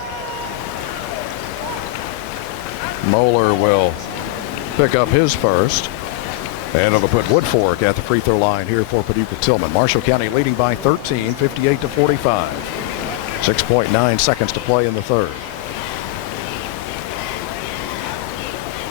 Moeller will pick up his first, and it'll put Woodfork at the free throw line here for Paducah Tilghman. Marshall County leading by 13, 58-45. 6.9 seconds to play in the third.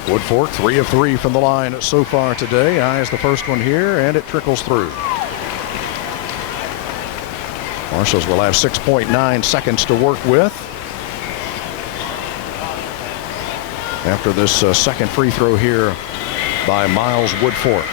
Woodfork 3 of 3 from the line so far today. Eyes the first one here, and it trickles through. Marshals will have 6.9 seconds to work with after this second free throw here by Miles Woodfork.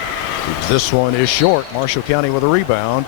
This one is short. Marshall County with a rebound,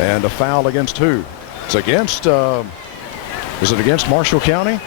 and a foul against who? It's against, is it against Marshall County?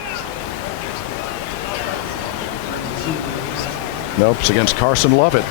Nope, it's against Carson Lovett.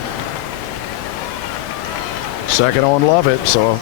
Second on Lovett, so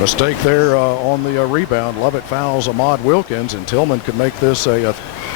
mistake there on the rebound. Lovett fouls Ahmad Wilkins, and Tilghman could make this a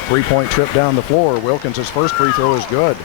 three-point trip down the floor. Wilkins' first free throw is good.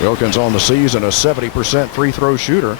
Wilkins on the season, a 70% free throw shooter.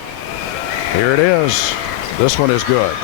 Here it is. This one is good.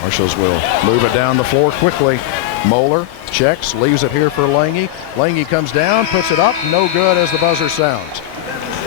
Marshals will move it down the floor quickly. Moeller checks, leaves it here for Lange. Lange comes down, puts it up, no good as the buzzer sounds.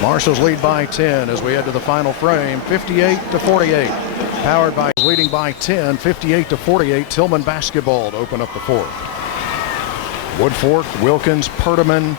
Marshals lead by 10 as we head to the final frame, 58-48. Powered by, leading by 10, 58-48. Tilghman basketball to open up the fourth. Woodfork, Wilkins, Perdaman,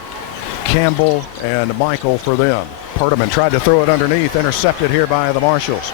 Campbell, and Michael for them. Perdaman tried to throw it underneath, intercepted here by the Marshals.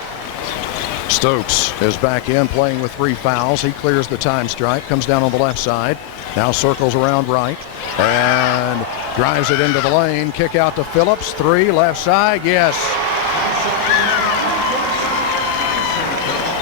Stokes is back in, playing with 3 fouls. He clears the time stripe, comes down on the left side, now circles around right, and drives it into the lane. Kick out to Phillips, 3, left side, yes.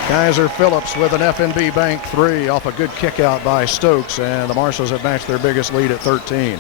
Kaiser Phillips with an FNB Bank 3 off a good kick out by Stokes, and the Marshals have matched their biggest lead at 13.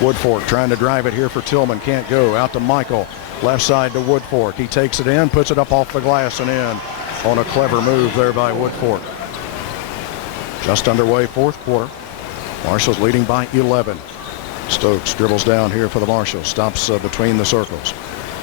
Woodfork trying to drive it here for Tilghman, can't go. Out to Michael, left side to Woodfork. He takes it in, puts it up off the glass and in on a clever move there by Woodfork. Just underway fourth quarter. Marshals leading by 11. Stokes dribbles down here for the Marshals, stops between the circles.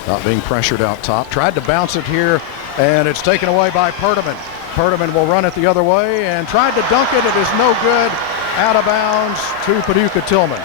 Not being pressured out top. Tried to bounce it here, and it's taken away by Perdaman. Perdaman will run it the other way and tried to dunk it. It is no good. Out of bounds to Paducah Tilghman.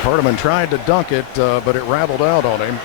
Perdaman tried to dunk it, but it rattled out on him.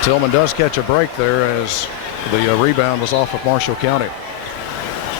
Tilghman does catch a break there as the rebound was off of Marshall County.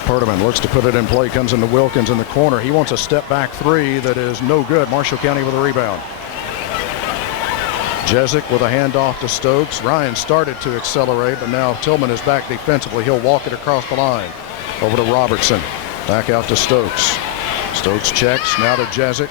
Perdaman looks to put it in play, comes into Wilkins in the corner. He wants a step back 3 that is no good. Marshall County with a rebound. Jezik with a handoff to Stokes. Ryan started to accelerate, but now Tilghman is back defensively. He'll walk it across the line. Over to Robertson. Back out to Stokes. Stokes checks, now to Jezik.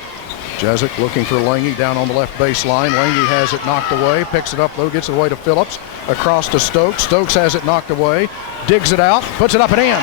Jezik looking for Lange down on the left baseline. Lange has it knocked away, picks it up though, gets it away to Phillips. Across to Stokes. Stokes has it knocked away, digs it out, puts it up and in.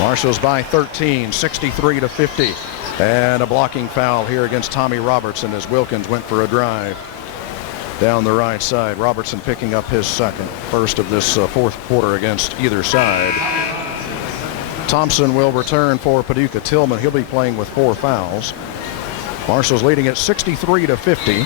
Marshals by 13, 63-50. And a blocking foul here against Tommy Robertson as Wilkins went for a drive down the right side. Robertson picking up his second, first of this fourth quarter against either side. Thompson will return for Paducah Tilghman. He'll be playing with 4 fouls. Marshals leading at 63-50.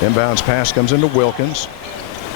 Inbounds pass comes into Wilkins.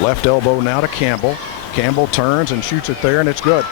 Left elbow now to Campbell. Campbell turns and shoots it there, and it's good.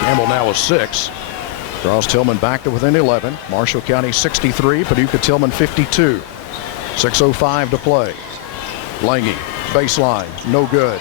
Campbell now with 6. Draws Tilghman back to within 11. Marshall County 63, Paducah Tilghman 52. 6:05 to play. Lange, baseline, no good.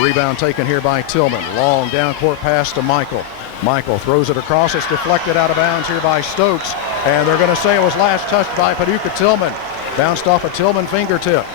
Rebound taken here by Tilghman. Long down court pass to Michael. Michael throws it across. It's deflected out of bounds here by Stokes. And they're going to say it was last touched by Paducah Tilghman. Bounced off a Tilghman fingertip.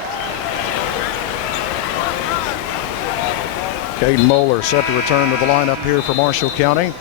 Caden Moeller set to return to the lineup here for Marshall County.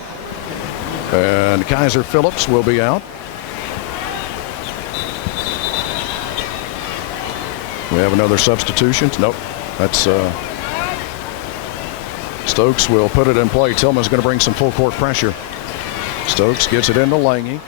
And Kaiser Phillips will be out. We have another substitution. Nope. That's Stokes will put it in play. Tillman's going to bring some full court pressure. Stokes gets it into Lange.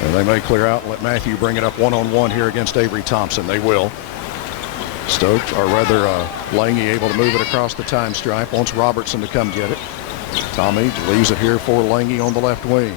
And they may clear out and let Matthew bring it up one-on-one here against Avery Thompson. They will. Stokes, or rather Lange, able to move it across the time stripe. Wants Robertson to come get it. Tommy leaves it here for Lange on the left wing.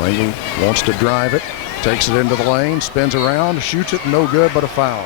Lange wants to drive it. Takes it into the lane. Spins around. Shoots it. No good, but a foul.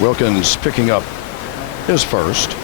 Wilkins picking up his first.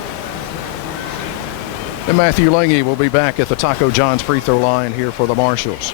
And Matthew Lange will be back at the Taco John's free throw line here for the Marshals.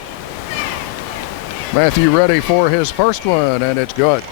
Matthew ready for his first one, and it's good.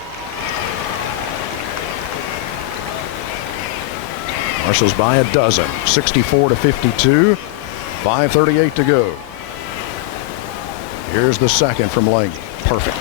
Marshals by a dozen, 64-52, 5:38 to go. Here's the second from Lange. Perfect.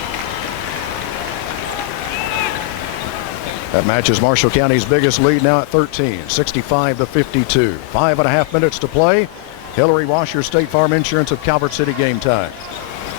That matches Marshall County's biggest lead now at 13, 65-52. 5.5 minutes to play. Hillary Washer, State Farm Insurance of Calvert City, game time.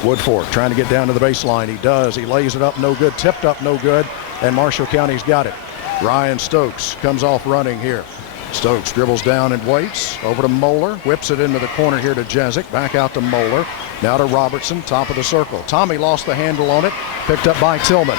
Woodfork trying to get down to the baseline. He does. He lays it up, no good. Tipped up, no good. And Marshall County's got it. Ryan Stokes comes off running here. Stokes dribbles down and waits. Over to Moeller. Whips it into the corner here to Jezik. Back out to Moeller. Now to Robertson, top of the circle. Tommy lost the handle on it. Picked up by Tilghman.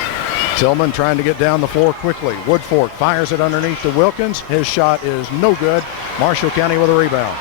Tilghman trying to get down the floor quickly. Woodfork fires it underneath to Wilkins. His shot is no good. Marshall County with a rebound.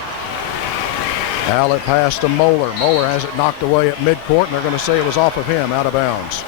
Outlet pass to Moeller. Moeller has it knocked away at midcourt, and they're going to say it was off of him, out of bounds.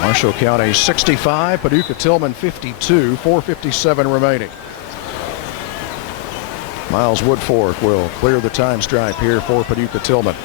Marshall County 65, Paducah Tilghman 52, 4:57 remaining. Miles Woodfork will clear the time stripe here for Paducah Tilghman.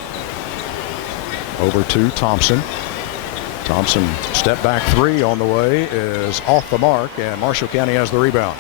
Over to Thompson. Thompson step back three on the way is off the mark, and Marshall County has the rebound.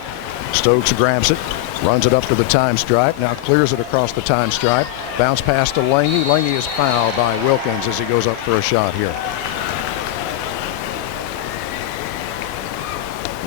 Stokes grabs it, runs it up to the time stripe, now clears it across the time stripe. Bounce pass to Lange. Lange is fouled by Wilkins as he goes up for a shot here.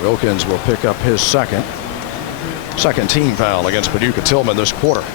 Wilkins will pick up his second team foul against Paducah Tilghman this quarter.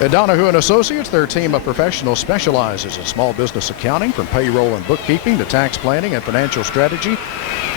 At Donohoo & Associates, their team of professionals specializes in small business accounting, from payroll and bookkeeping to tax planning and financial strategy.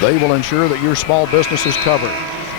They will ensure that your small business is covered.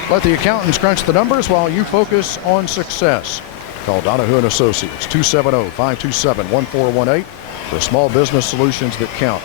Let the accountants crunch the numbers while you focus on success. Call Donohoo & Associates, 270-527-1418 for small business solutions that count.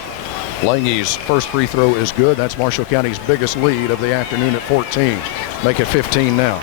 Lange's first free throw is good. That's Marshall County's biggest lead of the afternoon at 14. Make it 15 now.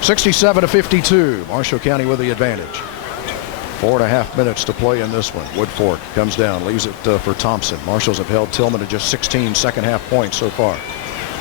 67-52. Marshall County with the advantage. 4.5 minutes to play in this one. Woodfork comes down, leaves it for Thompson. Marshals have held Tilghman to just 16 second half points so far.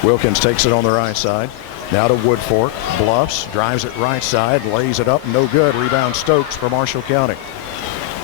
Wilkins takes it on the right side. Now to Woodfork. Bluffs, drives it right side, lays it up, no good. Rebound Stokes for Marshall County.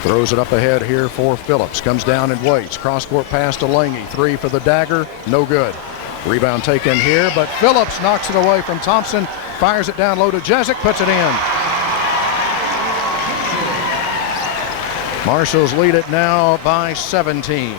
Throws it up ahead here for Phillips. Comes down and waits. Cross-court pass to Lange. Three for the dagger. No good. Rebound taken here, but Phillips knocks it away from Thompson. Fires it down low to Jezik. Puts it in. Marshals lead it now by 17.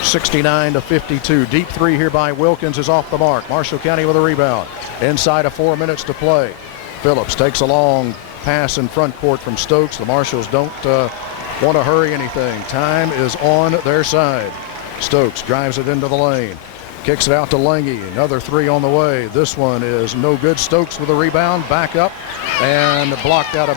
69-52. Deep three here by Wilkins is off the mark. Marshall County with a rebound. Inside of 4 minutes to play. Phillips takes a long pass in front court from Stokes. The Marshals don't want to hurry anything. Time is on their side. Stokes drives it into the lane. Kicks it out to Lange. Another three on the way. This one is no good. Stokes with a rebound. Back up and blocked out of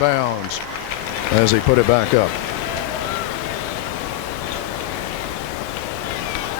bounds as he put it back up.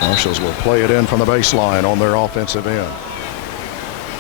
Marshals will play it in from the baseline on their offensive end.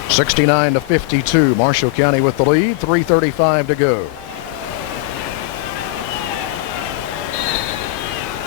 69-52. Marshall County with the lead. 3:35 to go.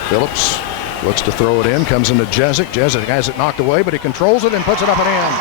Phillips looks to throw it in, comes into Jezik. Jezik has it knocked away, but he controls it and puts it up and in.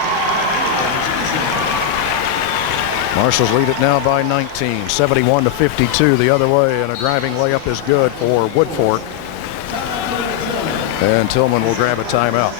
Marshals lead it now by 19, 71-52 the other way, and a driving layup is good for Woodfork. And Tilghman will grab a timeout.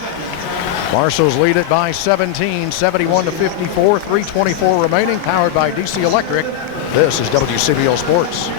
Marshals lead it by 17, 71-54, 3:24 remaining, powered by DC Electric. This is WCBL Sports.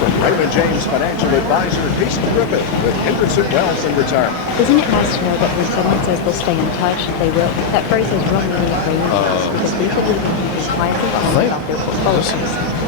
From Raymond James Financial Advisor Casey Griffith with Henderson Wealth and Retirement. Isn't it nice to know that when someone says they'll stay in touch, they will? That phrase is real meaning at Raymond James because we believe in keeping clients informed about their portfolios,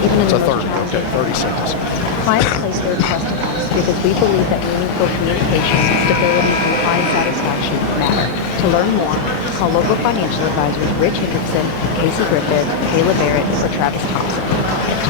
even in the most challenging. 30 seconds. Clients place their trust in us because we believe that meaningful communication, stability, and client satisfaction matter. To learn more, call local financial advisors Rich Hendrickson, Casey Griffith, Kayla Barrett, or Travis Thompson at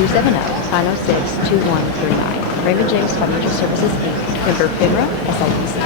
270-906-2139. Raymond James Financial Services, Inc. Member FINRA, SIPC.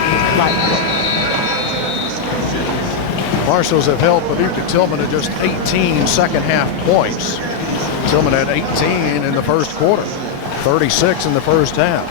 Marshals have held Paducah Tilghman to just 18 second half points. Tilghman had 18 in the first quarter, 36 in the first half.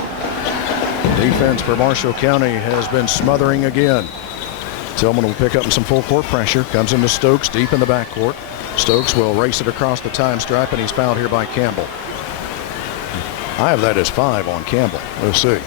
Defense for Marshall County has been smothering again. Tilghman will pick up some full court pressure. Comes into Stokes deep in the backcourt. Stokes will race it across the time stripe, and he's fouled here by Campbell. I have that as 5 on Campbell. Let's see.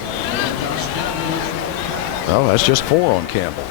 Oh, that's just 4 on Campbell.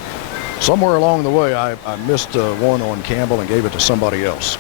Somewhere along the way, I missed one on Campbell and gave it to somebody else.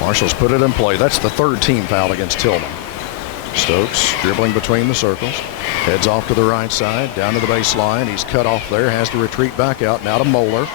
Marshals put it in play. That's the third team foul against Tilghman. Stokes dribbling between the circles. Heads off to the right side, down to the baseline. He's cut off there, has to retreat back out. Now to Moeller.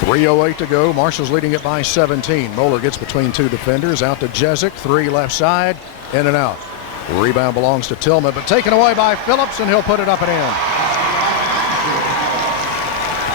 3:08 to go. Marshals leading it by 17. Moeller gets between two defenders. Out to Jezik. 3 left side. In and out. The rebound belongs to Tilghman, but taken away by Phillips, and he'll put it up and in.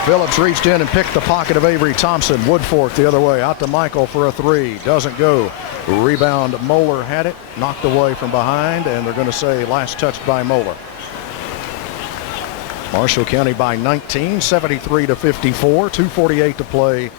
Phillips reached in and picked the pocket of Avery Thompson. Woodfork the other way. Out to Michael for a 3. Doesn't go. Rebound. Moeller had it. Knocked away from behind, and they're going to say last touched by Moeller. Marshall County by 19, 73-54, 2:48 to play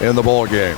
in the ball game.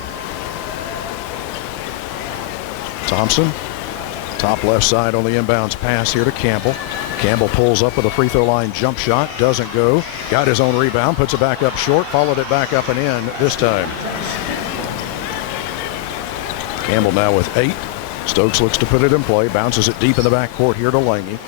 Thompson, top left side on the inbounds pass here to Campbell. Campbell pulls up with a free throw line jump shot, doesn't go. Got his own rebound, puts it back up short, followed it back up and in this time. Campbell now with 8. Stokes looks to put it in play, bounces it deep in the backcourt here to Lange.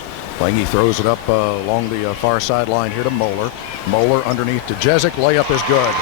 Lange throws it up along the far sideline here to Moeller. Moeller underneath to Jezik. Layup is good.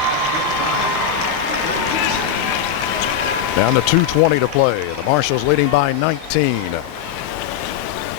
Down to 2:20 to play. The Marshals leading by 19.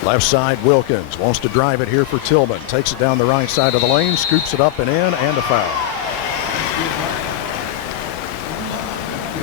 Left side, Wilkins wants to drive it here for Tilghman. Takes it down the right side of the lane, scoops it up and in, and a foul.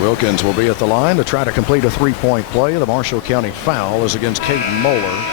Wilkins will be at the line to try to complete a 3-point play. The Marshall County foul is against Caden Moeller.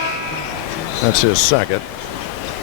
That's his second.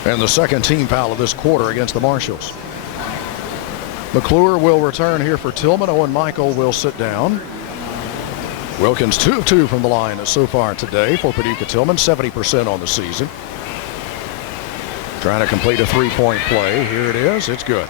And the second team foul of this quarter against the Marshals. McClure will return here for Tilghman. Owen Michael will sit down. Wilkins 2 of 2 from the line so far today for Paducah Tilghman, 70% on the season. Trying to complete a 3-point play. Here it is. It's good.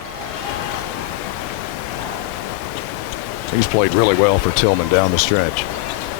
He's played really well for Tilghman down the stretch.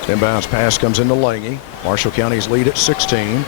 Inbounds pass comes into Lange. Marshall County's lead at 16.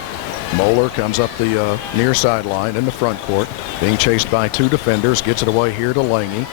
Moeller comes up the near sideline in the front court, being chased by 2 defenders. Gets it away here to Lange.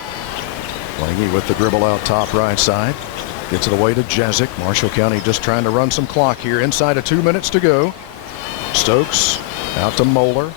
Lange with the dribble out top right side. Gets it away to Jezik. Marshall County just trying to run some clock here. Inside of 2 minutes to go. Stokes out to Moeller.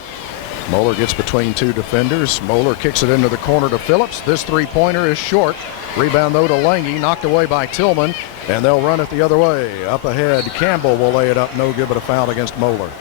Moeller gets between 2 defenders. Moeller kicks it into the corner to Phillips. This 3-pointer is short. Rebound though to Lange. Knocked away by Tilghman. And they'll run it the other way. Up ahead, Campbell will lay it up. No good, but a foul against Moeller.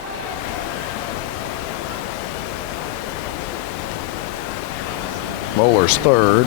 Moeller's third.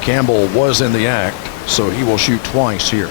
Campbell was in the act, so he will shoot twice here.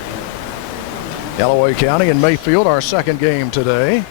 Galloway County and Mayfield, our second game today.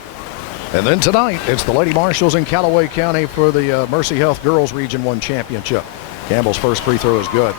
And then tonight, it's the Lady Marshals in Callaway County for the Mercy Health Girls Region 1 Championship. Campbell's first free throw is good.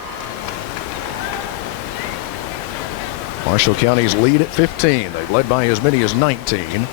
Marshall County's lead at 15. They've led by as many as 19.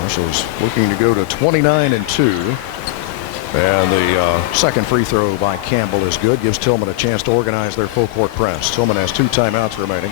Marshall's looking to go to 29-2. And the second free throw by Campbell is good. Gives Tilghman a chance to organize their full court press. Tilghman has 2 timeouts remaining.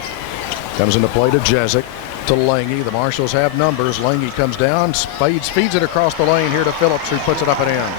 Comes into play to Jezik. to Lange. The Marshals have numbers. Lange comes down, feeds it across the lane here to Phillips, who puts it up and in.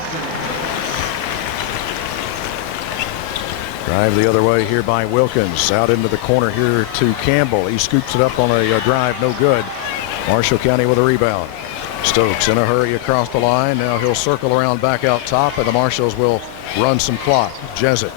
Drive the other way here by Wilkins. Out into the corner here to Campbell. He scoops it up on a drive, no good. Marshall County with a rebound. Stokes in a hurry across the line. Now he'll circle around back out top, and the Marshals will run some clock. Jezik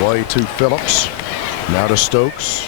away to Phillips. Now to Stokes.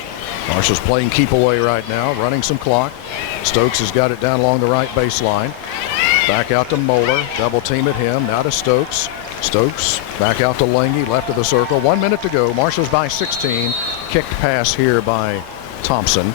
Marshall's playing keep away right now, running some clock. Stokes has got it down along the right baseline. Back out to Moeller. Double team at him. Now to Stokes. Stokes back out to Lange, left of the circle. 1 minute to go. Marshals by 16. Kicked pass here by Thompson.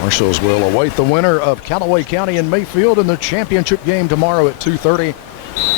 Marshals will await the winner of Callaway County and Mayfield in the championship game tomorrow at 2:30.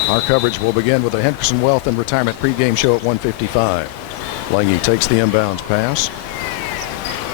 Our coverage will begin with the Henderson Wealth and Retirement pregame show at 1:55. Lange takes the inbounds pass.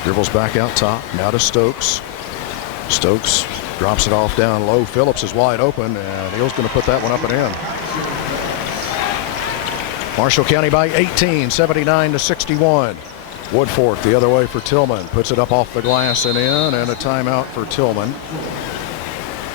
Dribbles back out top. Now to Stokes. Stokes drops it off down low. Phillips is wide open, and Hill's going to put that one up and in. Marshall County by 18, 79-61. Woodfork the other way for Tilghman. Puts it up off the glass and in, and a timeout for Tilghman.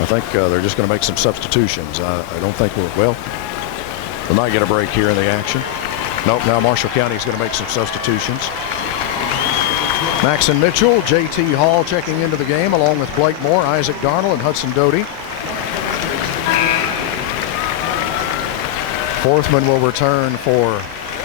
I think they're just going to make some substitutions. I don't think we might get a break here in the action. Nope, now Marshall County is going to make some substitutions. Maxon Mitchell, J.T. Hall checking into the game along with Blake Moore, Isaac Darnell, and Hudson Doty. Forthman will return for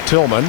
Tilghman.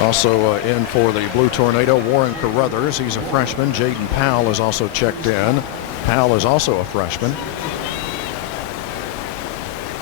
Also in for the Blue Tornado, Warren Carruthers. He's a freshman. Jaden Powell is also checked in. Powell is also a freshman.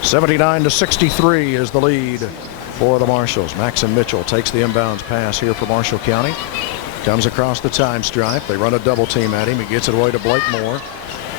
79-63 is the lead for the Marshals. Maxon Mitchell takes the inbounds pass here for Marshall County. Comes across the time stripe. They run a double team at him. He gets it away to Blake Moore.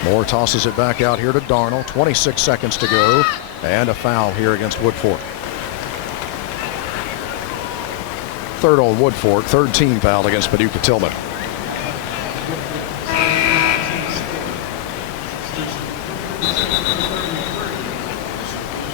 Moore tosses it back out here to Darnell. 26 seconds to go. And a foul here against Woodfork. Third on Woodfork. Third team foul against Paducah Tilghman.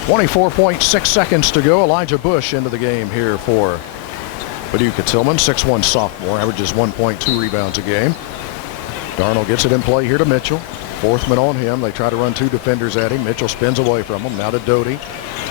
.6 seconds to go. Elijah Bush into the game here for Paducah Tilghman. 6'1" sophomore, averages 1.2 rebounds a game. Darnell gets it in play here to Mitchell. Forthman on him. They try to run two defenders at him. Mitchell spins away from him. Now to Doty.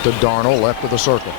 To Darnell, left of the circle.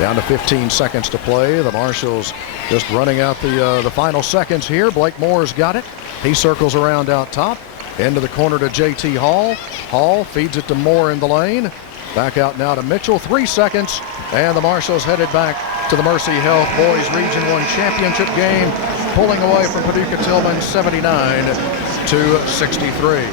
Down to 15 seconds to play. The Marshals just running out the final seconds here. Blake Moore's got it. He circles around out top. Into the corner to J.T. Hall. Hall feeds it to Moore in the lane. Back out now to Mitchell. 3 seconds. And the Marshals headed back to the Mercy Health Boys Region 1 championship game. Pulling away from Paducah Tilghman 79-63.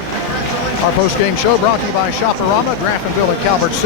Our post-game show brought to you by Shopperama, Graftonville, and Calvert City.